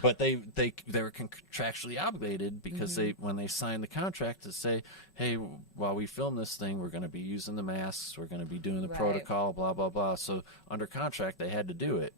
but they were contractually obligated because when they signed the contract to say, hey, while we film this thing, we're going to be using the masks, we're going to be doing the protocol, blah blah blah. So under contract, they had to do it,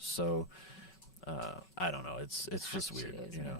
So I don't know. It's just weird,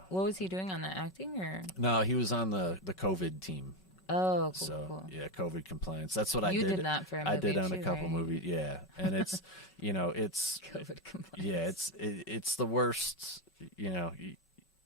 What was he doing on the acting, or? No, he was on the COVID team. Oh, cool. Yeah, COVID compliance. That's what I did. You did that for a movie. I did on a couple movies. Yeah, and it's it's COVID compliance. Yeah, it's the worst.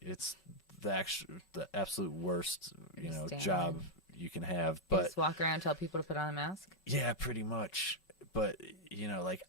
It's the absolute worst. Job you can have. But just walk around and tell people to put on a mask. Yeah, pretty much. But like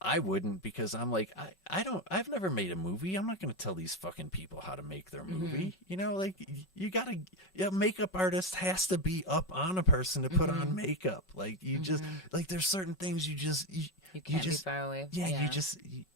I wouldn't, because I'm like, I've never made a movie. I'm not going to tell these fucking people how to make their movie. Like you gotta, makeup artist has to be up on a person to put on makeup. Like you just, like there's certain things you can't be far away. Yeah,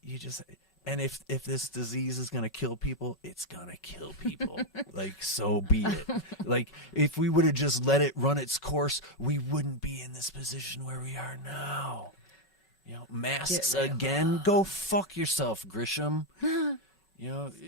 you just, and if this disease is going to kill people, it's going to kill people. Like, so be it. Like, if we would have just let it run its course, we wouldn't be in this position where we are now. Masks again. Go fuck yourself, Grisham.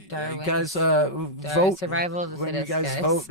Guys, vote. Survival of the when fittest, you guys vote,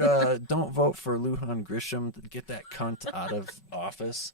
don't vote for Lujan Grisham. Get that cunt out of office.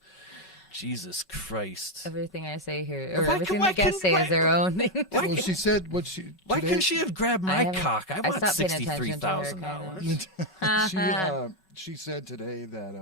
Jesus Christ! Everything I say here, or everything the guests say, is their own thing. Well, she said what she. Why couldn't she have grabbed my cock? I want $63,000. She said today that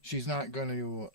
she's not going to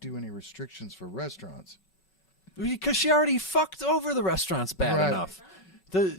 do any restrictions for restaurants. Because she already fucked over the restaurants bad enough. But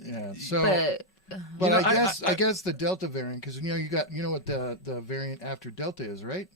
But I guess the Delta variant, because you know what the variant after Delta is, right?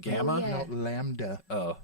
Gamma? Oh, yeah. No, Lambda. Oh,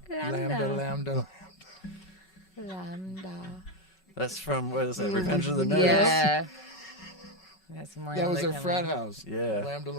Lambda. that's from, what is it, Revenge of the Nerds? Yeah. Got some more That was other their frat coming. house. Yeah. Lambda.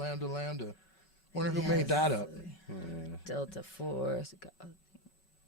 Wonder who made that up. Delta Force.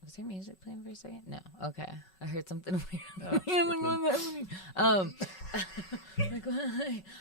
Was there music playing for a second? No. Okay. I heard something weird.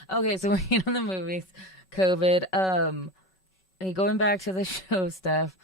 Okay, so we're on the movies. COVID. Hey, going back to the show stuff.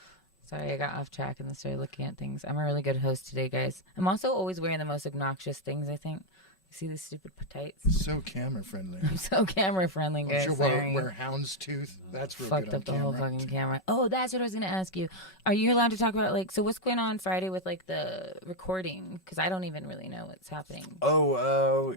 Sorry, I got off track and started looking at things. I'm a really good host today, guys. I'm also always wearing the most obnoxious things, I think. You see these stupid tights? So camera friendly. I'm so camera friendly, guys. I'm sure we're houndstooth. That's real Fucked good on up the camera. whole fucking camera. Oh, that's what I was going to ask you. Are you allowed to talk about, like, so what's going on Friday with, like, the recording? Because I don't even really know what's happening. Oh,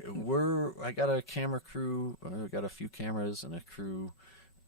I got a camera crew. I got a few cameras and a crew,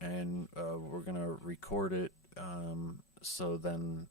and we're going to record it. So then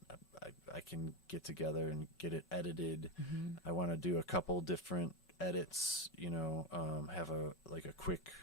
I can get together and get it edited. Mm-hmm. I want to do a couple different edits, have a quick,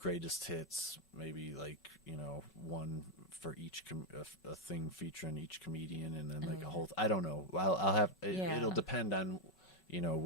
greatest hits, maybe one for each a thing featuring each comedian, and then like a whole. I don't know. I'll have. It'll depend on, it'll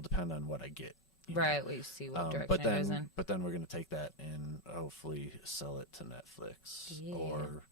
depend on what I get. Right, we see what direction it goes in. But then we're going to take that and hopefully sell it to Netflix or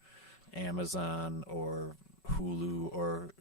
Amazon or Hulu or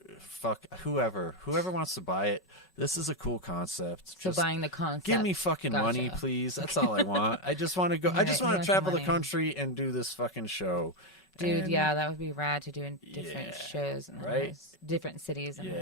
whoever wants to buy it. This is a cool concept. So just buying the concept. give me fucking money, please. That's all I want. I just want to go. I just want to travel the country and do this fucking show. Dude, and, that would be rad to do in different shows, and right? Different cities. And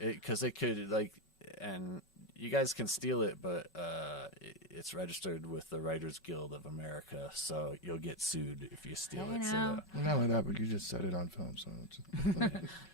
because it could and you guys can steal it, but it's registered with the Writers Guild of America, so you'll get sued if you steal it. So, well, not only that, but you just set it on film, so it's...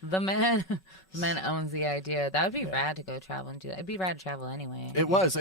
the man owns the idea. That would be rad to go travel and do that. It'd be rad to travel anyway. It was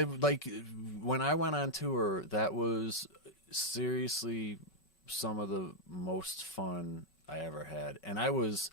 when I went on tour, that was seriously some of the most fun I ever had, and I was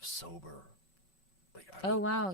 sober. Wow,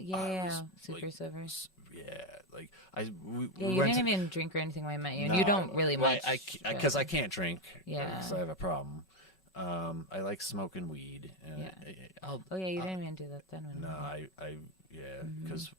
super sober. You didn't even drink or anything when I met you, and you don't really much. Because I can't drink. Yeah, so I have a problem. I like smoking weed. And you didn't even do that then. Because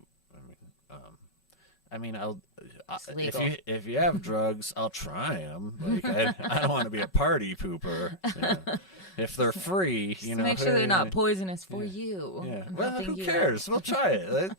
if you have drugs, I'll try them. I don't want to be a party pooper. If they're free, just make sure they're not poisonous for you. Yeah. Well, who cares? We'll try it.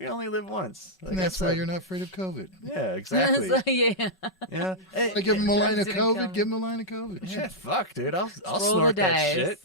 We only live once. And that's why you're not afraid of COVID. Yeah, exactly. Yeah. Hey, give them a line of COVID. Give them a line of COVID. Yeah, fuck, dude. I'll snort that shit.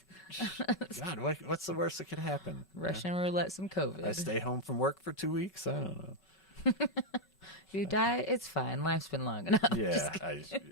God, what's the worst that could happen? Russian roulette, some COVID. I stay home from work for 2 weeks. I don't know. If you die, it's fine. Life's been long enough. Yeah,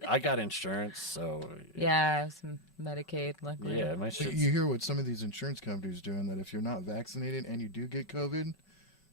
I got insurance, so... Yeah, some Medicaid, luckily. Yeah, my shit's... You hear what some of these insurance companies doing, that if you're not vaccinated and you do get COVID,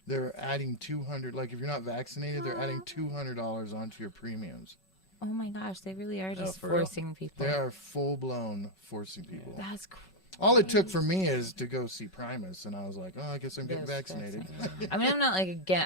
they're adding $200... Like, if you're not vaccinated, they're adding $200 onto your premiums. Oh my gosh, they really are just forcing people. They are full-blown forcing people. That's crazy. All it took for me is to go see Primus, and I was like, I guess I'm getting vaccinated. I mean, I'm not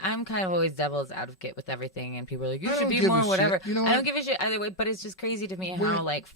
I'm kind of always devil's advocate with everything, and people are like, you should be more whatever. I don't give a shit either way, but it's just crazy to me how,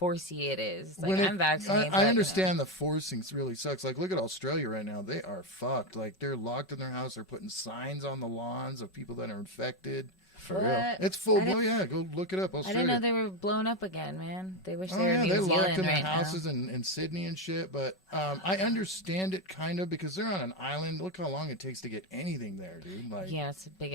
forcey it is. I'm vaccinated. I understand the forcing really sucks. Like, look at Australia right now. They are fucked. Like, they're locked in their house. They're putting signs on the lawns of people that are infected. For real. It's full blown. Yeah, go look it up. I didn't know they were blown up again, man. They wish they were in they're New Zealand locked in their right houses now. in Sydney and shit. But I understand it kind of, because they're on an island. Look how long it takes to get anything there, dude. Like, yeah, it's a big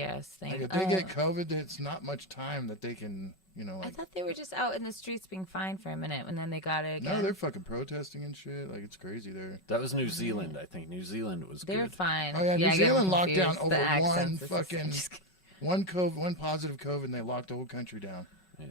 ass thing. Like, if they get COVID, it's not much time that they can, I thought they were just out in the streets being fine for a minute, and then they got it again. No, they're fucking protesting and shit. Like, it's crazy there. That was New Zealand, I think. New Zealand was They're good. fine. Oh yeah, New Zealand locked down over one fucking. One positive COVID, and they locked the whole country down. Yeah,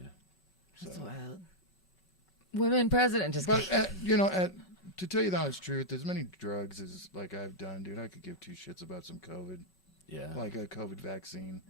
that's wild. Women president, just. But to tell you the honest truth, as many drugs as I've done, dude, I could give two shits about some COVID. Yeah, like a COVID vaccine.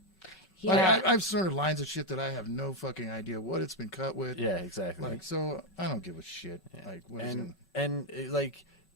Yeah, I've snorted lines of shit that I have no fucking idea what it's been cut with. Yeah, exactly. So I don't give a shit. Yeah.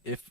If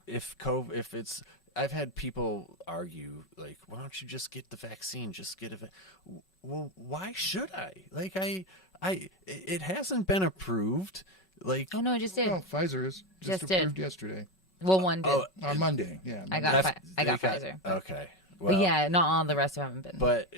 it's I've had people argue like, why don't you just get the vaccine? Just get it. Well, why should I? Like it hasn't been approved. Like, Oh no, I just did. Oh, Pfizer is just Just did. approved yesterday. Well, one did. On Monday. Yeah. I Monday. got I got Pfizer. Okay. But yeah, not all the rest haven't been. But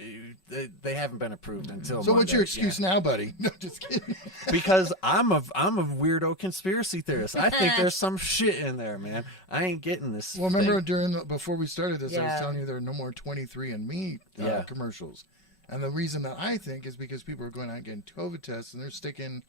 they haven't been approved until. So Monday. what's your excuse now, buddy? No, just kidding. Because I'm a weirdo conspiracy theorist. I think there's some shit in there, man. I ain't getting this. Well, remember thing. before we started this, I was Yeah. telling you there are no more 23andMe Yeah. commercials. And the reason that I think is because people are going out and getting COVID tests and they're sticking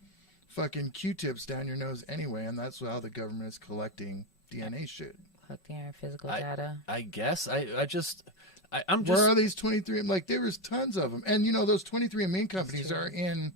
fucking Q-tips down your nose anyway, and that's how the government is collecting DNA shit. Collecting our physical data. I guess I'm just. Where are these 23? Like, there was tons of them. And, those 23andMe companies are in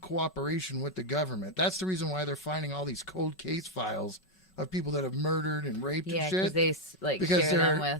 cooperation with the government. That's the reason why they're finding all these cold case files of people that have murdered and raped and shit. Because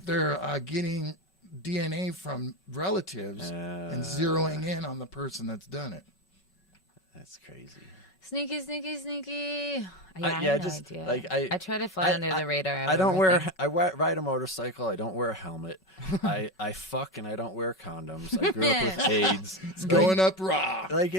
they're getting DNA from relatives and zeroing in on the person that's done it. That's crazy. Sneaky. Yeah, I yeah, have no just idea. like I try to fly under the radar. I don't wear. I ride a motorcycle. I don't wear a helmet. I fuck and I don't wear condoms. I grew up with AIDS. It's going up raw. Like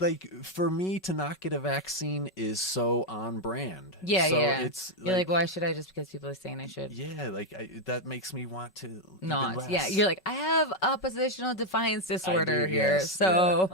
like for me to not get a vaccine is so on brand. Yeah, so yeah. It's you're like, why should I? Just because people are saying I should. Yeah, like that makes me want to not. less. Yeah, you're like, I have oppositional defiance disorder here, yes, so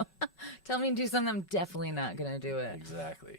tell me to do something. I'm definitely not gonna do it. Exactly.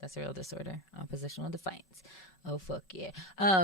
That's a real disorder. Oppositional defiance. Oh fuck yeah.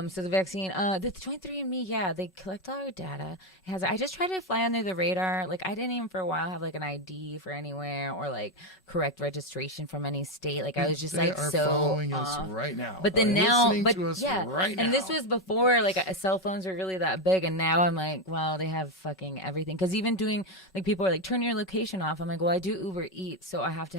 So the vaccine, the 23andMe, yeah, they collect all your data. I just tried to fly under the radar. Like I didn't even for a while have like an ID for anywhere or like correct registration from any state. Like I was just They are so following us right now. But then now, listening but to us yeah, right now. and this was before like cell phones were really that big, and now I'm like, well, they have fucking everything. Because even doing like people are like, turn your location off. I'm like, well, I do Uber Eats, so I have to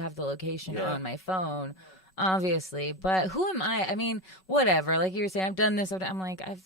have the location on my phone. Obviously, but who am I? I mean, whatever. Like you were saying, I've done this. I'm like, I've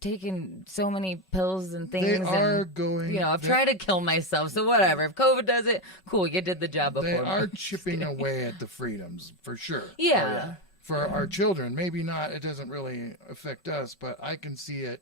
taken so many pills and things. They are and, going. I've tried to kill myself. So whatever. If COVID does it, cool. You did the job before. They are chipping away at the freedoms for sure. Yeah. For our children, maybe not. It doesn't really affect us, but I can see it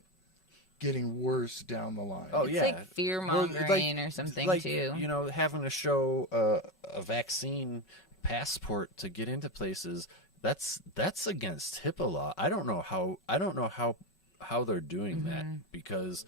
getting worse down the line. Oh It's yeah, like fear mongering or something too. Having to show a vaccine passport to get into places, that's against HIPAA law. I don't know how they're doing that because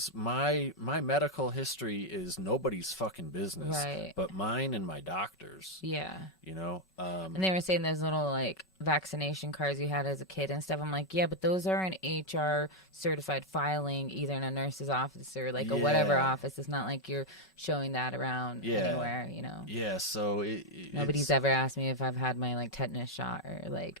my medical history is nobody's fucking business, Right. but mine and my doctor's. Yeah. And And they were saying those little like vaccination cards you had as a kid and stuff. I'm like, yeah, but those are an HR certified filing, either in a nurse's office or like a whatever office. It's not like you're showing that around anywhere, Yeah, so nobody's ever asked me if I've had my like tetanus shot or like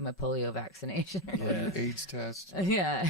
my polio vaccination. Or your AIDS test. Yeah.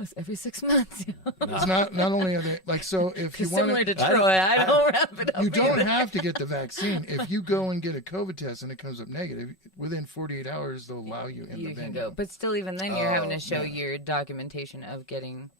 It's every 6 months. It's not only are they like, so if you want Similar to Troy, I don't wrap it up. you don't either. have to get the vaccine. If you go and get a COVID test and it comes up negative, within 48 hours they'll allow you in You the can venue. go, but still, even then, you're having to show yeah. your documentation of getting.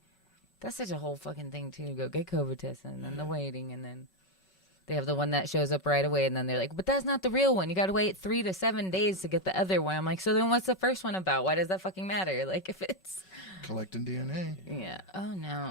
That's such a whole fucking thing too. Go get COVID tested, and then the waiting, and then they have the one that shows up right away, and then they're like, "But that's not the real one. You got to wait 3 to 7 days to get the other one." I'm like, "So then, what's the first one about? Why does that fucking matter? Like, if it's Collecting DNA. yeah, oh no,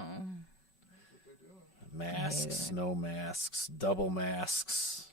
masks, no masks, double masks.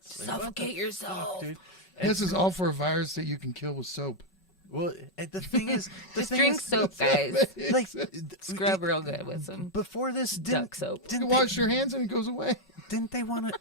suffocate yourself. Dude. This is all for a virus that you can kill with soap. Well, and the thing is, Just drink soap, guys. like Scrub real good with some before this, duck soap. You didn't wash your hands and it goes away. Don't they want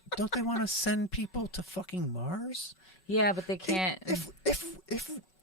to send people to fucking Mars? Yeah, but they can't.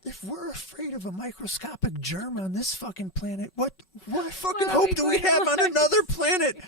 If we're afraid of a microscopic germ on this fucking planet, what fucking What are hope we do we going have on another planet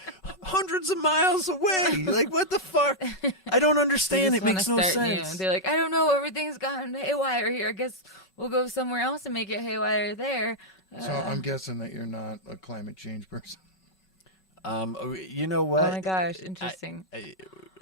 hundreds of miles away? Like, what the fuck? I don't They understand. just It makes no wanna start new. sense. They're like, I don't know, everything's gotten haywire here. I guess we'll go somewhere else and make it haywire there. So I'm guessing that you're not a climate change person. You know what? Oh my gosh, interesting.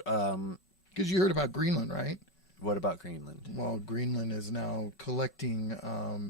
Because you heard about Greenland, right? What about Greenland? Well, Greenland is now collecting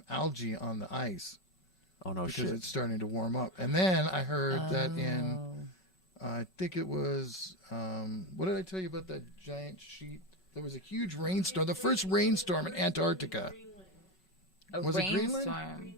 algae on the ice Oh no, because shit. it's starting to warm up. And then I heard that in, I think it was, what did I tell you about that giant sheet? There was a huge rainstorm, the first rainstorm in Antarctica. A was it Greenland? rainstorm.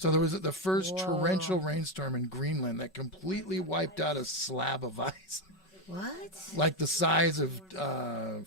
So there was the first Whoa. torrential rainstorm in Greenland that completely wiped out a slab of ice, What? like the size of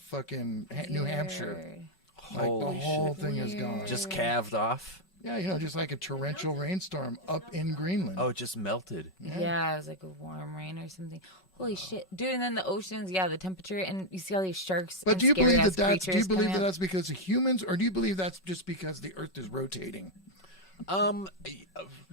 fucking New Hampshire. Weird. Like the Holy whole shit. thing is gone. Just calved off. Yeah, just like a torrential rainstorm up in Greenland. Oh, it just melted. Yeah, it was like a warm rain or something. Holy shit, dude! And then the oceans, yeah, the temperature, and you see all these sharks. But and do you believe scary-ass that that's creatures coming up. because of humans, or do you believe that's just because the Earth is rotating?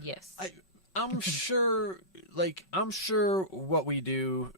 Yes. I'm sure. I'm sure what we do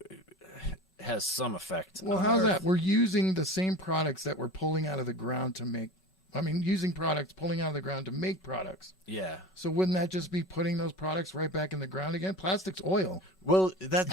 has some effect. Well, on how's Earth. that? We're using the same products that we're pulling out of the ground to make. Using products pulling out of the ground to make products. Yeah. So wouldn't that just be putting those products right back in the ground again? Plastic's oil. Well, that's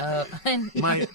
my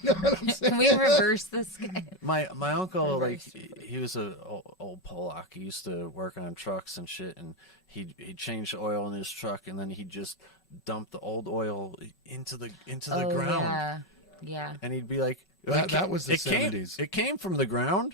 Can we reverse this guy? my uncle. Like, he was a old Polak. He used to work on trucks and shit, and he'd change the oil in his truck, and then he'd just dump the old oil into the ground. Yeah. And he'd be like, That was the it came- 70s. It came from the ground.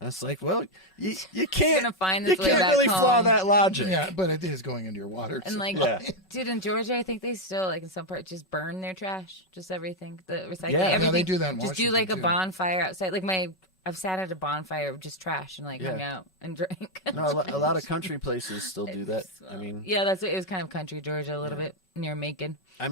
And it's like, well, you can't. gonna find you its way can't back really flaw home. that logic. Yeah, but it is going into your water. And like, Yeah. dude, in Georgia, I think they still like in some part just burn their trash, just everything, the recycling, Yeah. everything. Yeah, they do that in Just do Washington, like a too. bonfire outside. Like I've sat at a bonfire of just trash and like hung Yeah. out and drank. No, a lot of country places still do that. I mean, Yeah, it was kind of country Georgia, a little bit near Macon. I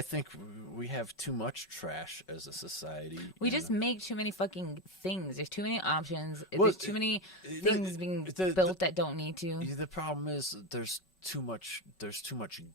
think we have too much trash as a society. We you just know? make too many fucking things. There's too many options. Well, There's too many things being built that don't need to. The problem is there's too much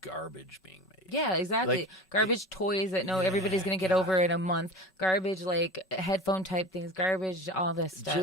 garbage being made. Yeah, exactly. Like, garbage toys that everybody's gonna get God. over in a month. Garbage like headphone type things. Garbage, all this stuff.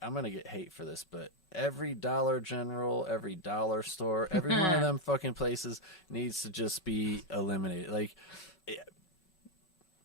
I'm gonna get hate for this, but every Dollar General, every dollar store, every one of them fucking places needs to just be eliminated. Like,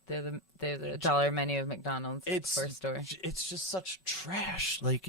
They're the dollar menu of McDonald's first store. It's just such trash. Like,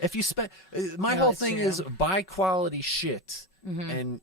if you spend, my No, whole it's thing true. is buy quality shit, Mm-hmm.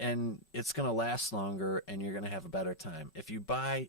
and it's gonna last longer, and you're gonna have a better time. If you buy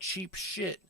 cheap shit,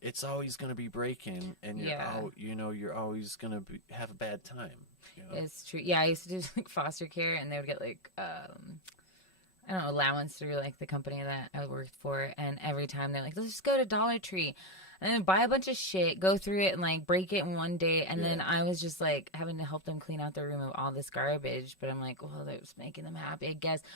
it's always gonna be breaking, and you're always gonna have a bad time. You know? It's true. Yeah, I used to do like foster care, and they would get like I don't know, allowance through like the company that I worked for, and every time they're like, let's just go to Dollar Tree and then buy a bunch of shit, go through it and like break it in one day, and then I was just like having to help them clean out their room of all this garbage. But I'm like, well, that was making them happy, I guess.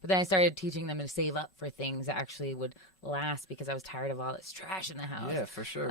But then I started teaching them to save up for things that actually would last, because I was tired of all this trash in the house. Yeah, for sure.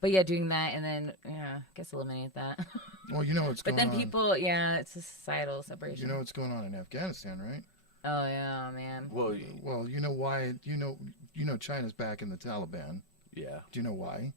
But yeah, doing that, and then I guess eliminate that. Well, you know what's But going then on. people, it's a societal separation. You know what's going on in Afghanistan, right? Oh yeah, man. Well, Well, you know why? You know China's back in the Taliban. yeah. Do you know why?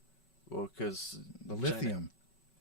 Well, because The lithium.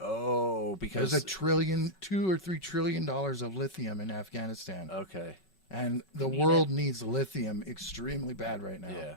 Oh, because There's $2 or $3 trillion of lithium in Afghanistan, okay, and the world needs lithium extremely bad right now. yeah.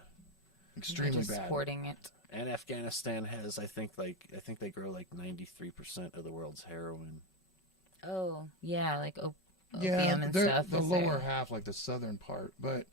Extremely Just bad. hoarding it. And Afghanistan has, I think they grow like 93% of the world's heroin. Oh yeah, like Yeah, opium and they're stuff. the is lower there. half, like the southern part, but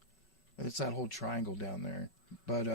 it's that whole triangle down there. But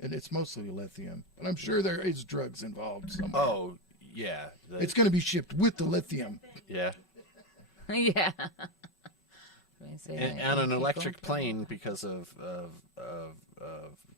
it's mostly lithium. But I'm sure there is drugs involved somewhere. Oh, yeah. It's going to be shipped with the lithium. yeah. Yeah. And on an electric plane because of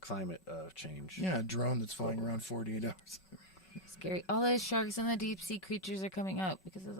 climate change. Yeah, a drone that's flying around 48 hours. Scary. All those sharks and the deep sea creatures are coming up because of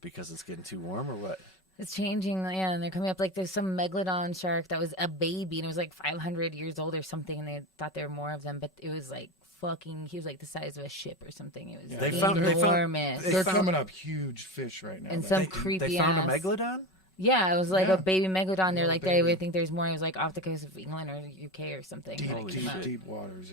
Because it's getting too warm, or what? it's changing. Yeah, and they're coming up. Like there's some megalodon shark that was a baby and it was like 500 years old or something, and they thought there were more of them, but it was like fucking. He was like the size of a ship or something. It was Yeah, They found- enormous. they They're found- coming up huge fish right now. And though. some creepy They found ass. a megalodon? Yeah, it was like Yeah. a baby megalodon. They're Little like, baby. I think there's more. It was like off the coast of England or UK or something. deep, when it Holy came deep, out. deep waters.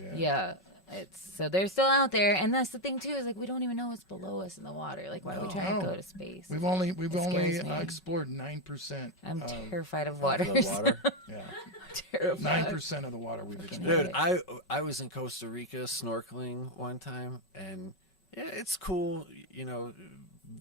Yeah. Yeah, so they're still out there, and that's the thing too. Is like we don't even know what's below us in the water. Like why are we trying to No. go to space? We've only scares me. explored 9%. I'm of terrified of Of water. the water? Yeah, Terrified. 9% of the water we've explored. Dude, I was in Costa Rica snorkeling one time, and yeah, it's cool,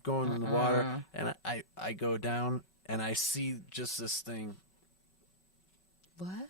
going in the water, and I go down and I see just this thing. What?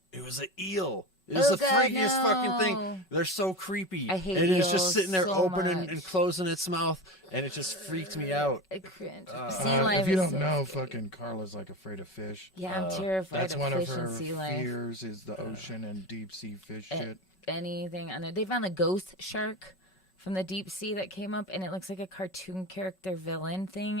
It was an eel. It's Oh, the God, freakiest fucking no. thing. They're so creepy. I hate and it's just eels sitting there so opening much. and closing its mouth, and it just freaked me out. I cringe. Sea life If you is don't so know, scary. fucking Carla's like afraid of fish. Yeah, I'm terrified That's of one of fish her and sea life. fears is the ocean and deep sea fish shit. Anything on there. They found the ghost shark from the deep sea that came up, and it looks like a cartoon character villain thing.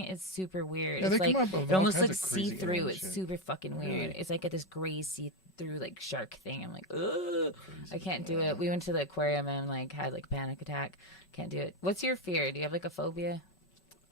It's super weird. Yeah, It's they like come up with it all almost kinds looks of crazy see-through. alien It's shit. super fucking weird. Really? It's like this gray see-through like shark thing. I'm like, ugh, I can't do it. We went to the aquarium and like had like a panic attack. Can't do it. What's your fear? Do you have like a phobia?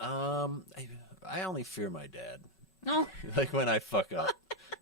I only fear my dad. No, Like when I fuck up.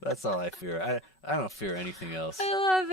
That's all I fear. I don't fear anything else. I love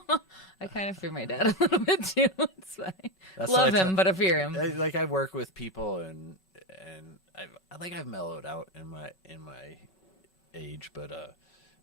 it. I kind of fear my dad a little bit too. It's fine. That's Love why I him, but I fear him. I work with people and I've mellowed out in my age, but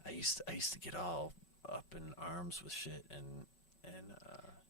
I used to get all up in arms with shit and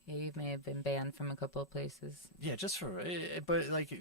Yeah, you may have been banned from a couple of places. yeah, just for but like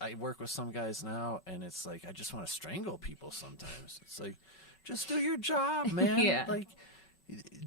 I work with some guys now and it's like I just want to strangle people sometimes. It's like just do your job, man. Yeah. Like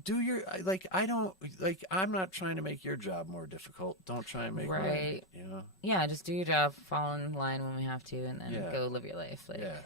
do your like I don't like I'm not trying to make your job more difficult. Don't try and make mine, Right. you know? Yeah, just do your job, fall in line when we have to, and then Yeah. go live your life. Like, Yeah.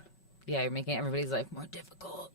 yeah, you're making everybody's life more difficult.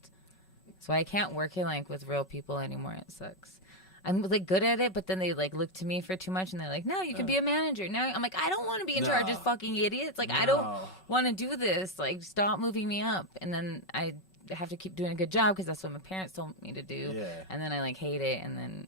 So I can't work in like with real people anymore. It sucks. I'm like good at it, but then they like look to me for too much, and they're like, "No, you can be a manager." Now I'm like, I don't want to be in charge of No. fucking idiots. Like I don't No. want to do this. Like stop moving me up, and then I have to keep doing a good job because that's what my parents told me to do. Yeah. And then I like hate it, and then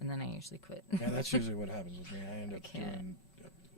and then I usually quit. Yeah, that's usually what happens with me. I end up can't. doing,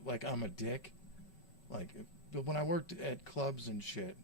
like, I'm a dick. Like, but when I worked at clubs and shit,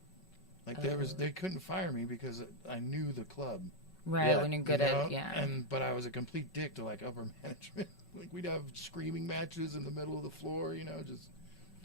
like they couldn't fire me because I knew the club. Right, Yeah, when you're good you know? at yeah. But I was a complete dick to like upper management. Like we'd have screaming matches in the middle of the floor, you know, just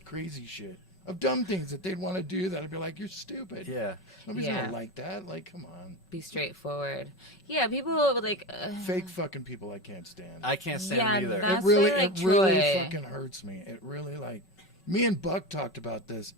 crazy shit of dumb things that they'd want to do. That I'd be like, "You're stupid." Yeah. Nobody's Yeah. gonna like that. Like, come on. Be straightforward. Yeah, people will like. Fake fucking people I can't stand. I can't stand Yeah, them either. that's It really, why, like, it really Troy. fucking hurts me. It really like me and Buck talked about this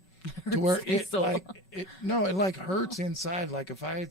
to where my it soul. like it like hurts inside. Like if I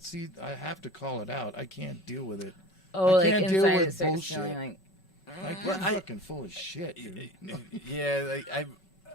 have to call it out. I can't deal with it. Oh, I like can't deal inside with it starts bullshit. feeling like. Like Well, you're I- fucking full of shit, dude. Yeah, like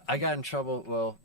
I got in trouble. Well,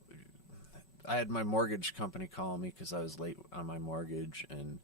I had my mortgage company call me because I was late on my mortgage, and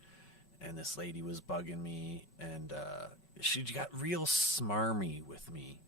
this lady was bugging me, and she got real smarmy with me,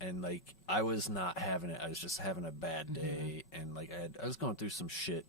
and like I was not having it. I was just having a bad day, and like I was going through some shit.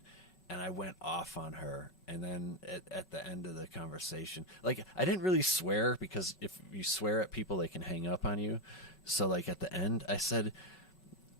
And I went off on her, and then at the end of the conversation, like I didn't really swear because if you swear at people, they can hang up on you. So like at the end, I said,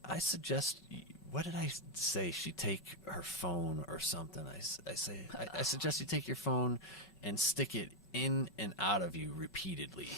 I suggest. What did I say? She take her phone or something. I suggest you take your phone and stick it in and out of you repeatedly.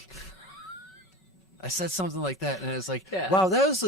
I said something like that, and it's like, Yeah. wow, that was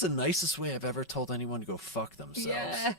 the nicest way I've ever told anyone to go fuck themselves. Yes.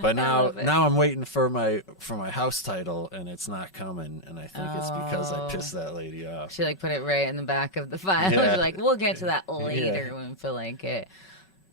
But now love it. I'm waiting for my house title, and it's not coming, and I think it's because I pissed that lady off. She like put it right in the back of the file. Yeah. She's like, we'll get to that later when we feel like it.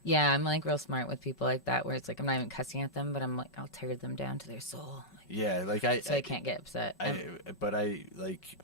Yeah, I'm like real smart with people like that, where it's like I'm not even cussing at them, but I'm like I'll tear them down to their soul, Yeah, like so I can't get upset. I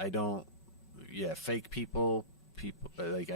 don't. Yeah, fake people like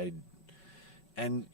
and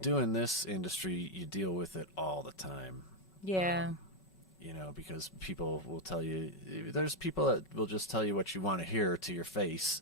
doing this industry, you deal with it all the time. Yeah. You know, because people will tell you, there's people that will just tell you what you want to hear to your face,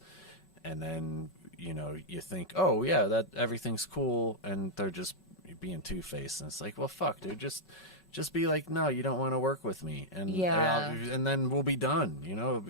and then you know you think, oh yeah, that everything's cool, and they're just being two-faced, and it's like, well, fuck, dude, just be like, no, you don't want to work with me, and Yeah. and then we'll be done, you know.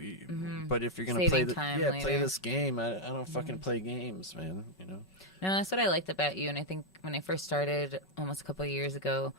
But if you're gonna Saving play time play later. this game, I don't fucking play games, man. You know. No, that's what I liked about you. And I think when I first started almost a couple of years ago,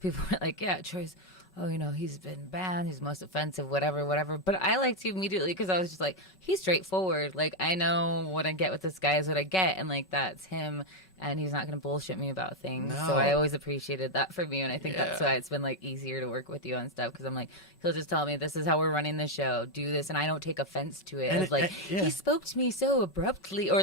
people were like, yeah, Troy's, oh, you know, he's been banned, he's most offensive, whatever. But I liked you immediately because I was just like, he's straightforward. Like, I know what I get with this guy is what I get. And, like, that's him. And he's not going to bullshit me about things. No. So I always appreciated that from you. And I think that's Yeah. why it's been, like, easier to work with you on stuff. Because I'm like, he'll just tell me, this is how we're running the show. Do this. And I don't take offense to it. And It's like, yeah. he spoke to me so abruptly. Or,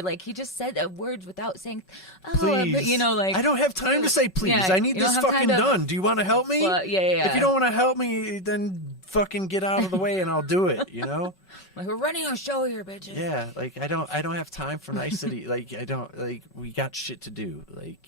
like, he just said words without saying, oh, Please, you know, like. I don't have time to say please. Yeah, I need you don't this have fucking time to- done. Do you want to help me? Well, yeah. If you don't want to help me, then fucking get out of the way and I'll do it, you know? Like, we're running a show here, bitches. Yeah, like I don't have time for nicety. Like I don't we got shit to do. Like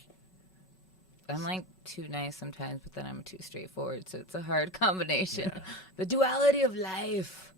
I'm like too nice sometimes, but then I'm too straightforward, so it's a hard combination. Yeah. The duality of life.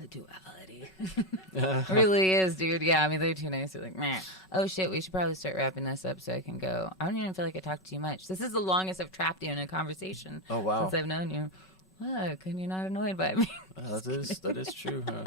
The duality. It really is, dude. Yeah, I mean, they're too nice. They're like, meh. Oh, shit, we should probably start wrapping this up so I can go. I don't even feel like I talked too much. This is the longest I've trapped you in a conversation. Oh, wow. Since I've known you. Look, and you're not annoyed by me. That is true, huh?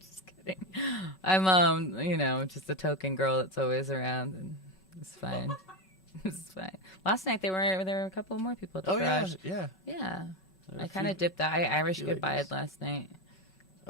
Just kidding. I'm, just a token girl that's always around, and it's fine. It's fine. Last night there were a couple more people at the garage. Yeah. I kind of dipped out. I Irish goodbye last night.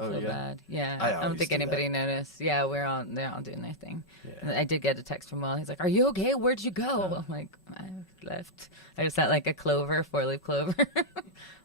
Oh, so yeah. bad. Yeah. I don't think anybody noticed. Yeah, they're all doing their thing. Yeah. I did get a text from Will. He's like, "Are you okay? Where'd you go?" I'm like, "I left. I just had like a clover, 4-leaf clover."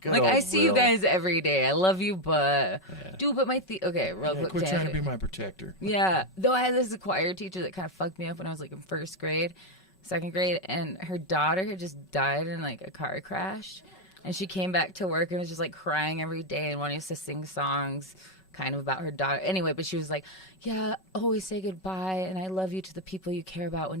Like, I see you guys every day. I love you, but dude, but okay, real quick. Quit trying to be my protector. Yeah. Though I had this choir teacher that kind of fucked me up when I was like in first grade, second grade, and her daughter had just died in like a car crash. And she came back to work and was just like crying every day and wanting us to sing songs kind of about her daughter. Anyway, but she was like, yeah, always say goodbye. And I love you to the people you care about when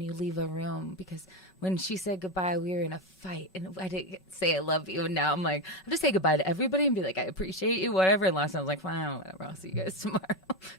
you leave a room. Because when she said goodbye, we were in a fight. And I didn't say I love you. And now I'm like, I'm just say goodbye to everybody and be like, I appreciate you, whatever. And last time I was like, fine, whatever. I'll see you guys tomorrow.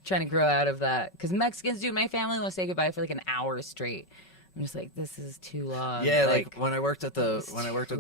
Trying to grow out of that. Because Mexicans do. My family will say goodbye for like an hour straight. I'm just like, this is too long. Yeah, like when I worked at the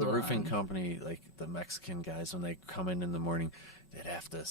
roofing company, like the Mexican guys, when they come in the morning, they'd have to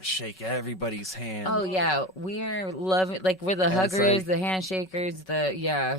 shake everybody's hand. Oh yeah, we're loving, like we're the huggers, like, the handshakers,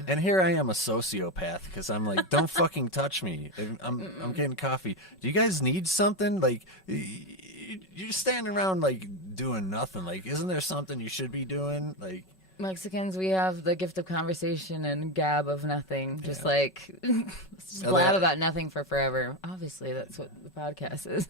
And here I am, a sociopath, because I'm like, don't fucking touch me. I'm getting coffee. Do you guys need something? Like, you're standing around like doing nothing. Like, isn't there something you should be doing? Like. Mexicans, we have the gift of conversation and gab of nothing. Just like, let's just blab about nothing for forever. Obviously, that's what the podcast is.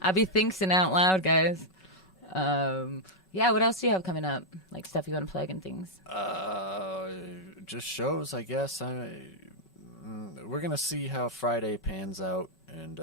I'll be thinking out loud, guys. Yeah, what else do you have coming up? Like stuff you want to plug and things? Just shows, I guess. We're going to see how Friday pans out and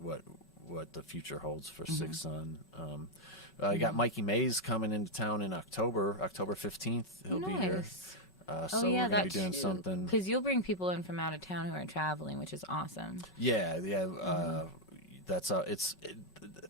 what the future holds for Six Sun. I got Mikey Mays coming into town in October 15th. He'll be here. So we're going to be doing something. Because you'll bring people in from out of town who are traveling, which is awesome. Yeah. That's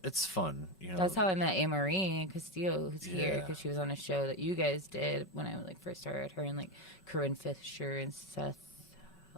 it's fun. You know? That's how I met Marie Castillo, who's here, because she was on a show that you guys did when I like first started. Her and like Corinne Fisher and Seth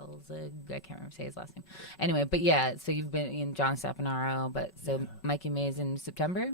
Helzig. I can't remember say his last name. Anyway, but yeah, so you've been in John Stapanaro, but so Mikey Mays in September.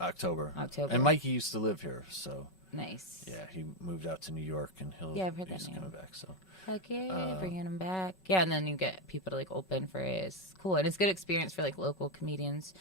October. And Mikey used to live here, so nice. Yeah, he moved out to New York, and I've heard that name. Coming back. So heck yeah, bringing him back. Yeah, and then you get people to like open for it. It's cool, and it's good experience for like local comedians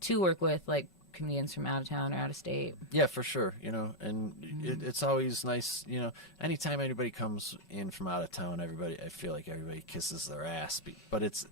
to work with like comedians from out of town or out of state. Yeah, for sure. You know, and it's always nice. You know, anytime anybody comes in from out of town, I feel like everybody kisses their ass, but it's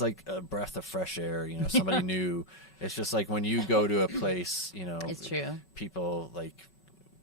like a breath of fresh air, you know, somebody new. It's just like when you go to a place, you know, it's true. People like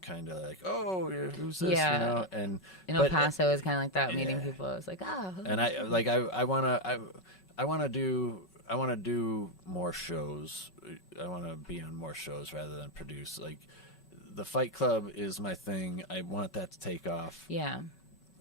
kind of like, oh, who's this? Yeah. You know, and in El Paso is kind of like that, meeting people. It's like, oh. And I want to do more shows. I want to be on more shows rather than produce. Like, the Fight Club is my thing. I want that to take off. Yeah.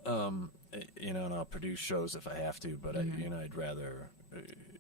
You know, and I'll produce shows if I have to, but I'd rather.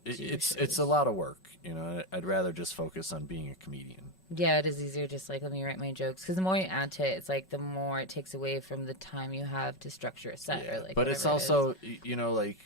It's a lot of work, you know. I'd rather just focus on being a comedian. Yeah, it is easier just like let me write my jokes, because the more you add to it, it's like the more it takes away from the time you have to structure a set. Yeah, or like. But it's also you know, like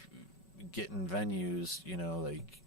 getting venues. You know, like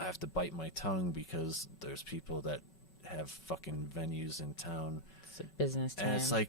I have to bite my tongue because there's people that have fucking venues in town. It's a business time. And it's like,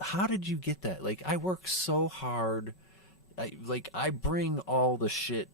how did you get that? Like, I work so hard. I bring all the shit,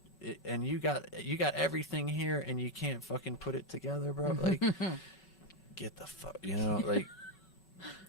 and you got everything here, and you can't fucking put it together, bro. Like, get the fuck, you know, like,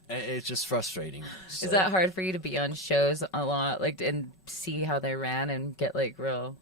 it's just frustrating. So. Is that hard for you to be on shows a lot, like, and see how they ran and get like real?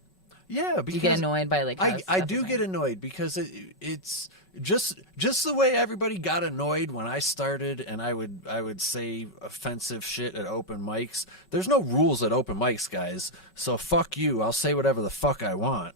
Yeah, because you get annoyed by like. I do get annoyed because it's just the way everybody got annoyed when I started, and I would say offensive shit at open mics. There's no rules at open mics, guys. So fuck you. I'll say whatever the fuck I want.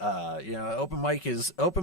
Open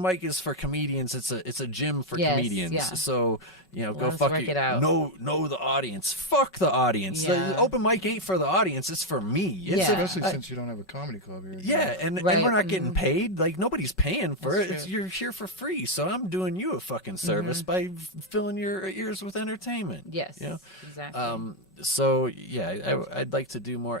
mic is for comedians. It's a gym for Yes, comedians. yeah. So go Let us fuck work it. it out. Know the audience. Fuck the audience. Yeah. The open mic ain't for the audience. It's for me. It's Yeah. Especially since you don't have a comedy club here. yeah, and Right. we're not getting paid. Like nobody's paying for That's it. true. You're here for free. So I'm doing you a fucking service by filling your ears with entertainment. Yes. You know? Exactly. So yeah, I'd like to do more,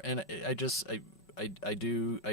and I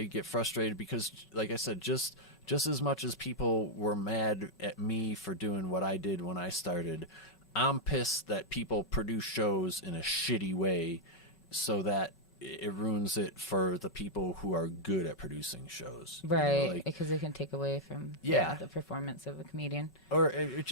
get frustrated because, like I said, just as much as people were mad at me for doing what I did when I started, I'm pissed that people produce shows in a shitty way, so that it ruins it for the people who are good at producing shows. Right, because it can take away from the performance of a comedian. Or it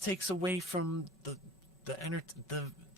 takes away from the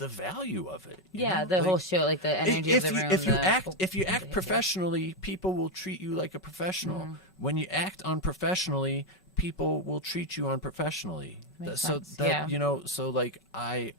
value of it. The whole show, like the energy of the room. If you act professionally, people will treat you like a professional. Mm-hmm. When you act unprofessionally, people will treat you unprofessionally. Makes So sense, that yeah. so like I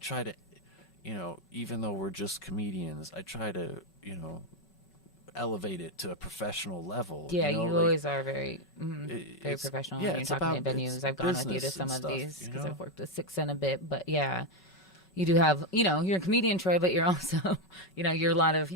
try to, even though we're just comedians, I try to elevate it to a professional level. Yeah, you always are very professional when you're it's talking about- at venues. it's I've gone with you to business some and of stuff, these because you know? I've worked with Six and a bit. But yeah, you do have, you're a comedian, Troy, but you're also, you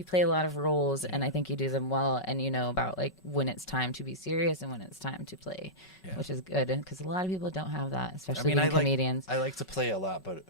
play a lot of roles, and I think you do them well, and you know about like when it's time to be serious and when it's time to play, which is good because a lot of people don't have that, especially being comedians. I like to play a lot, but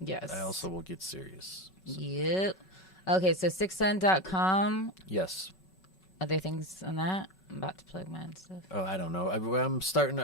Yes. I also will get serious. So. Yep. Okay, so sixsun.com. Yes. Other things on that? I'm about to plug mine stuff. Oh, I don't know. I'm gonna start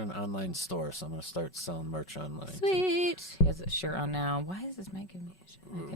an online store, so I'm gonna start selling merch online. Sweet. He has a shirt on now. Why is this making me?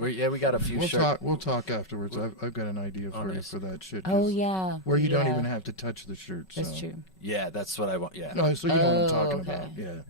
Okay. We got a few. We'll talk afterwards. I've got an idea for that shit. Oh yeah. Where you don't Yeah. even have to touch the shirt. So. That's true. Yeah, that's what I want. Yeah. No, so you know what I'm talking okay. about. Yeah.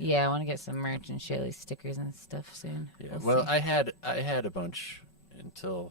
Yeah, I want to get some merch and Shaylee stickers and stuff soon. Yeah. We'll Well, see. I had a bunch until.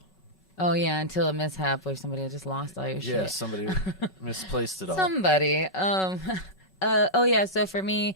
Oh yeah, until a mishap where somebody just lost all your shit. Yeah, somebody misplaced it all. Somebody. Oh yeah. So for me,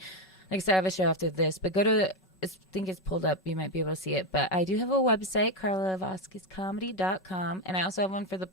like I said, I have a show after this, but go to. I think it's pulled up. You might be able to see it. But I do have a website, carlavthinksoutloud.com, and I also have one for the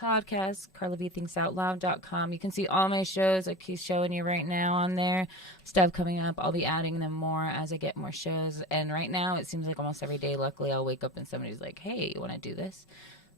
podcast, carlavthinksoutloud.com. You can see all my shows, like he's showing you right now on there. Stuff coming up. I'll be adding them more as I get more shows. And right now, it seems like almost every day, luckily, I'll wake up and somebody's like, "Hey, you want to do this?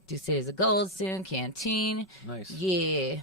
Do Cities of Gold soon, Canteen." Nice. Yeah,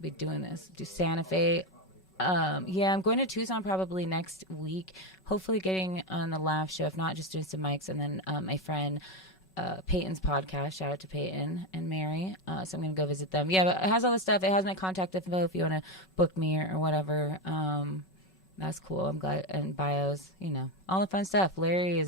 be doing this. Do Santa Fe. Yeah, I'm going to Tucson probably next week. Hopefully getting on the live show. If not, just doing some mics. And then my friend Peyton's podcast. Shout out to Peyton and Mary. So I'm going to go visit them. Yeah, but it has all the stuff. It has my contact info if you want to book me or whatever. That's cool. I'm glad. And bios, all the fun stuff. Larry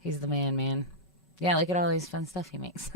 he's the man. Yeah, look at all these fun stuff he makes.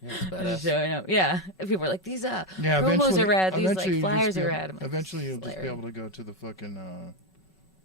Yeah, it's badass. Showing up. Yeah. And people are like, these promos eventually- are rad. These eventually like you'll just flyers be are able- rad. I'm like, Eventually you'll "This just is be Larry." able to go to the fucking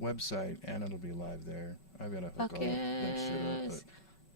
website and it'll be live there. I've got to hook Fuck all that shit up. yes.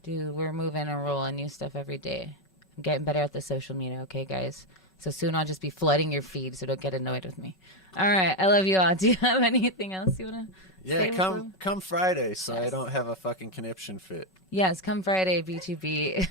Dude, we're moving and rolling new stuff every day. I'm getting better at the social media, okay, guys? So soon I'll just be flooding your feed, so don't get annoyed with me. All right, I love you all. Do you have anything else you want to say? Yeah, come Friday, so I Yes. don't have a fucking conniption fit. Yes, come Friday, B2B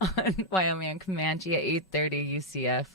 on Wyoming and Comanche at 8:30 UCF.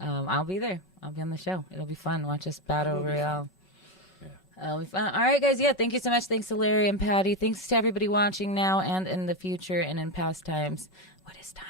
I'll be there. I'll be on the show. It'll be fun. Watch us battle royale. It'll be fun. All right, guys. Yeah, thank you so much. Thanks to Larry and Patty. Thanks to everybody watching now and in the future and in past times. What is time?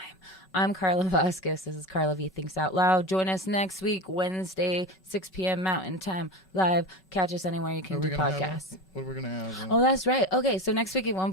I'm Carla Vasquez. This is Carla V Thinks Out Loud. Join us next week, Wednesday, 6 p.m. Mountain Time, live. Catch us anywhere you can do podcasts. What we're gonna have? Oh, that's right. Okay, so next week it will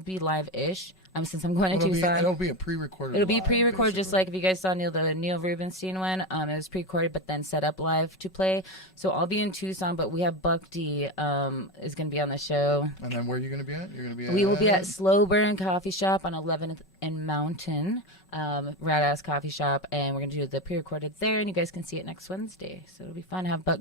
be live-ish. Since I'm going to Tucson. It'll be a pre-recorded. It'll be live, pre-recorded, just basically. like if you guys saw the Neil Rubenstein one. It was pre-recorded, but then set up live to play. So I'll be in Tucson, but we have Buck D is going to be on the show. And then where are you going to be at? You're going to be. We will be at Slow Burn Coffee Shop on 11th and Mountain, rad ass coffee shop, and we're going to do the pre-recorded there, and you guys can see it next Wednesday. So it'll be fun. Have Buck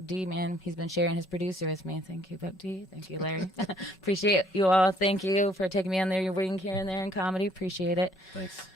D, man. He's been sharing his producer with me. Thank you, Buck D. Thank you, Larry. Appreciate you all. Thank you for taking me on there. Your wing here and there in comedy. Appreciate it. Thanks.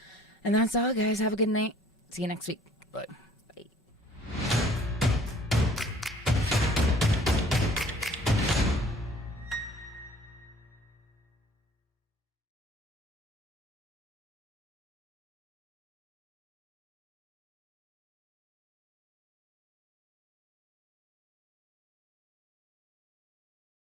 And that's all, guys. Have a good night. See you next week. Bye.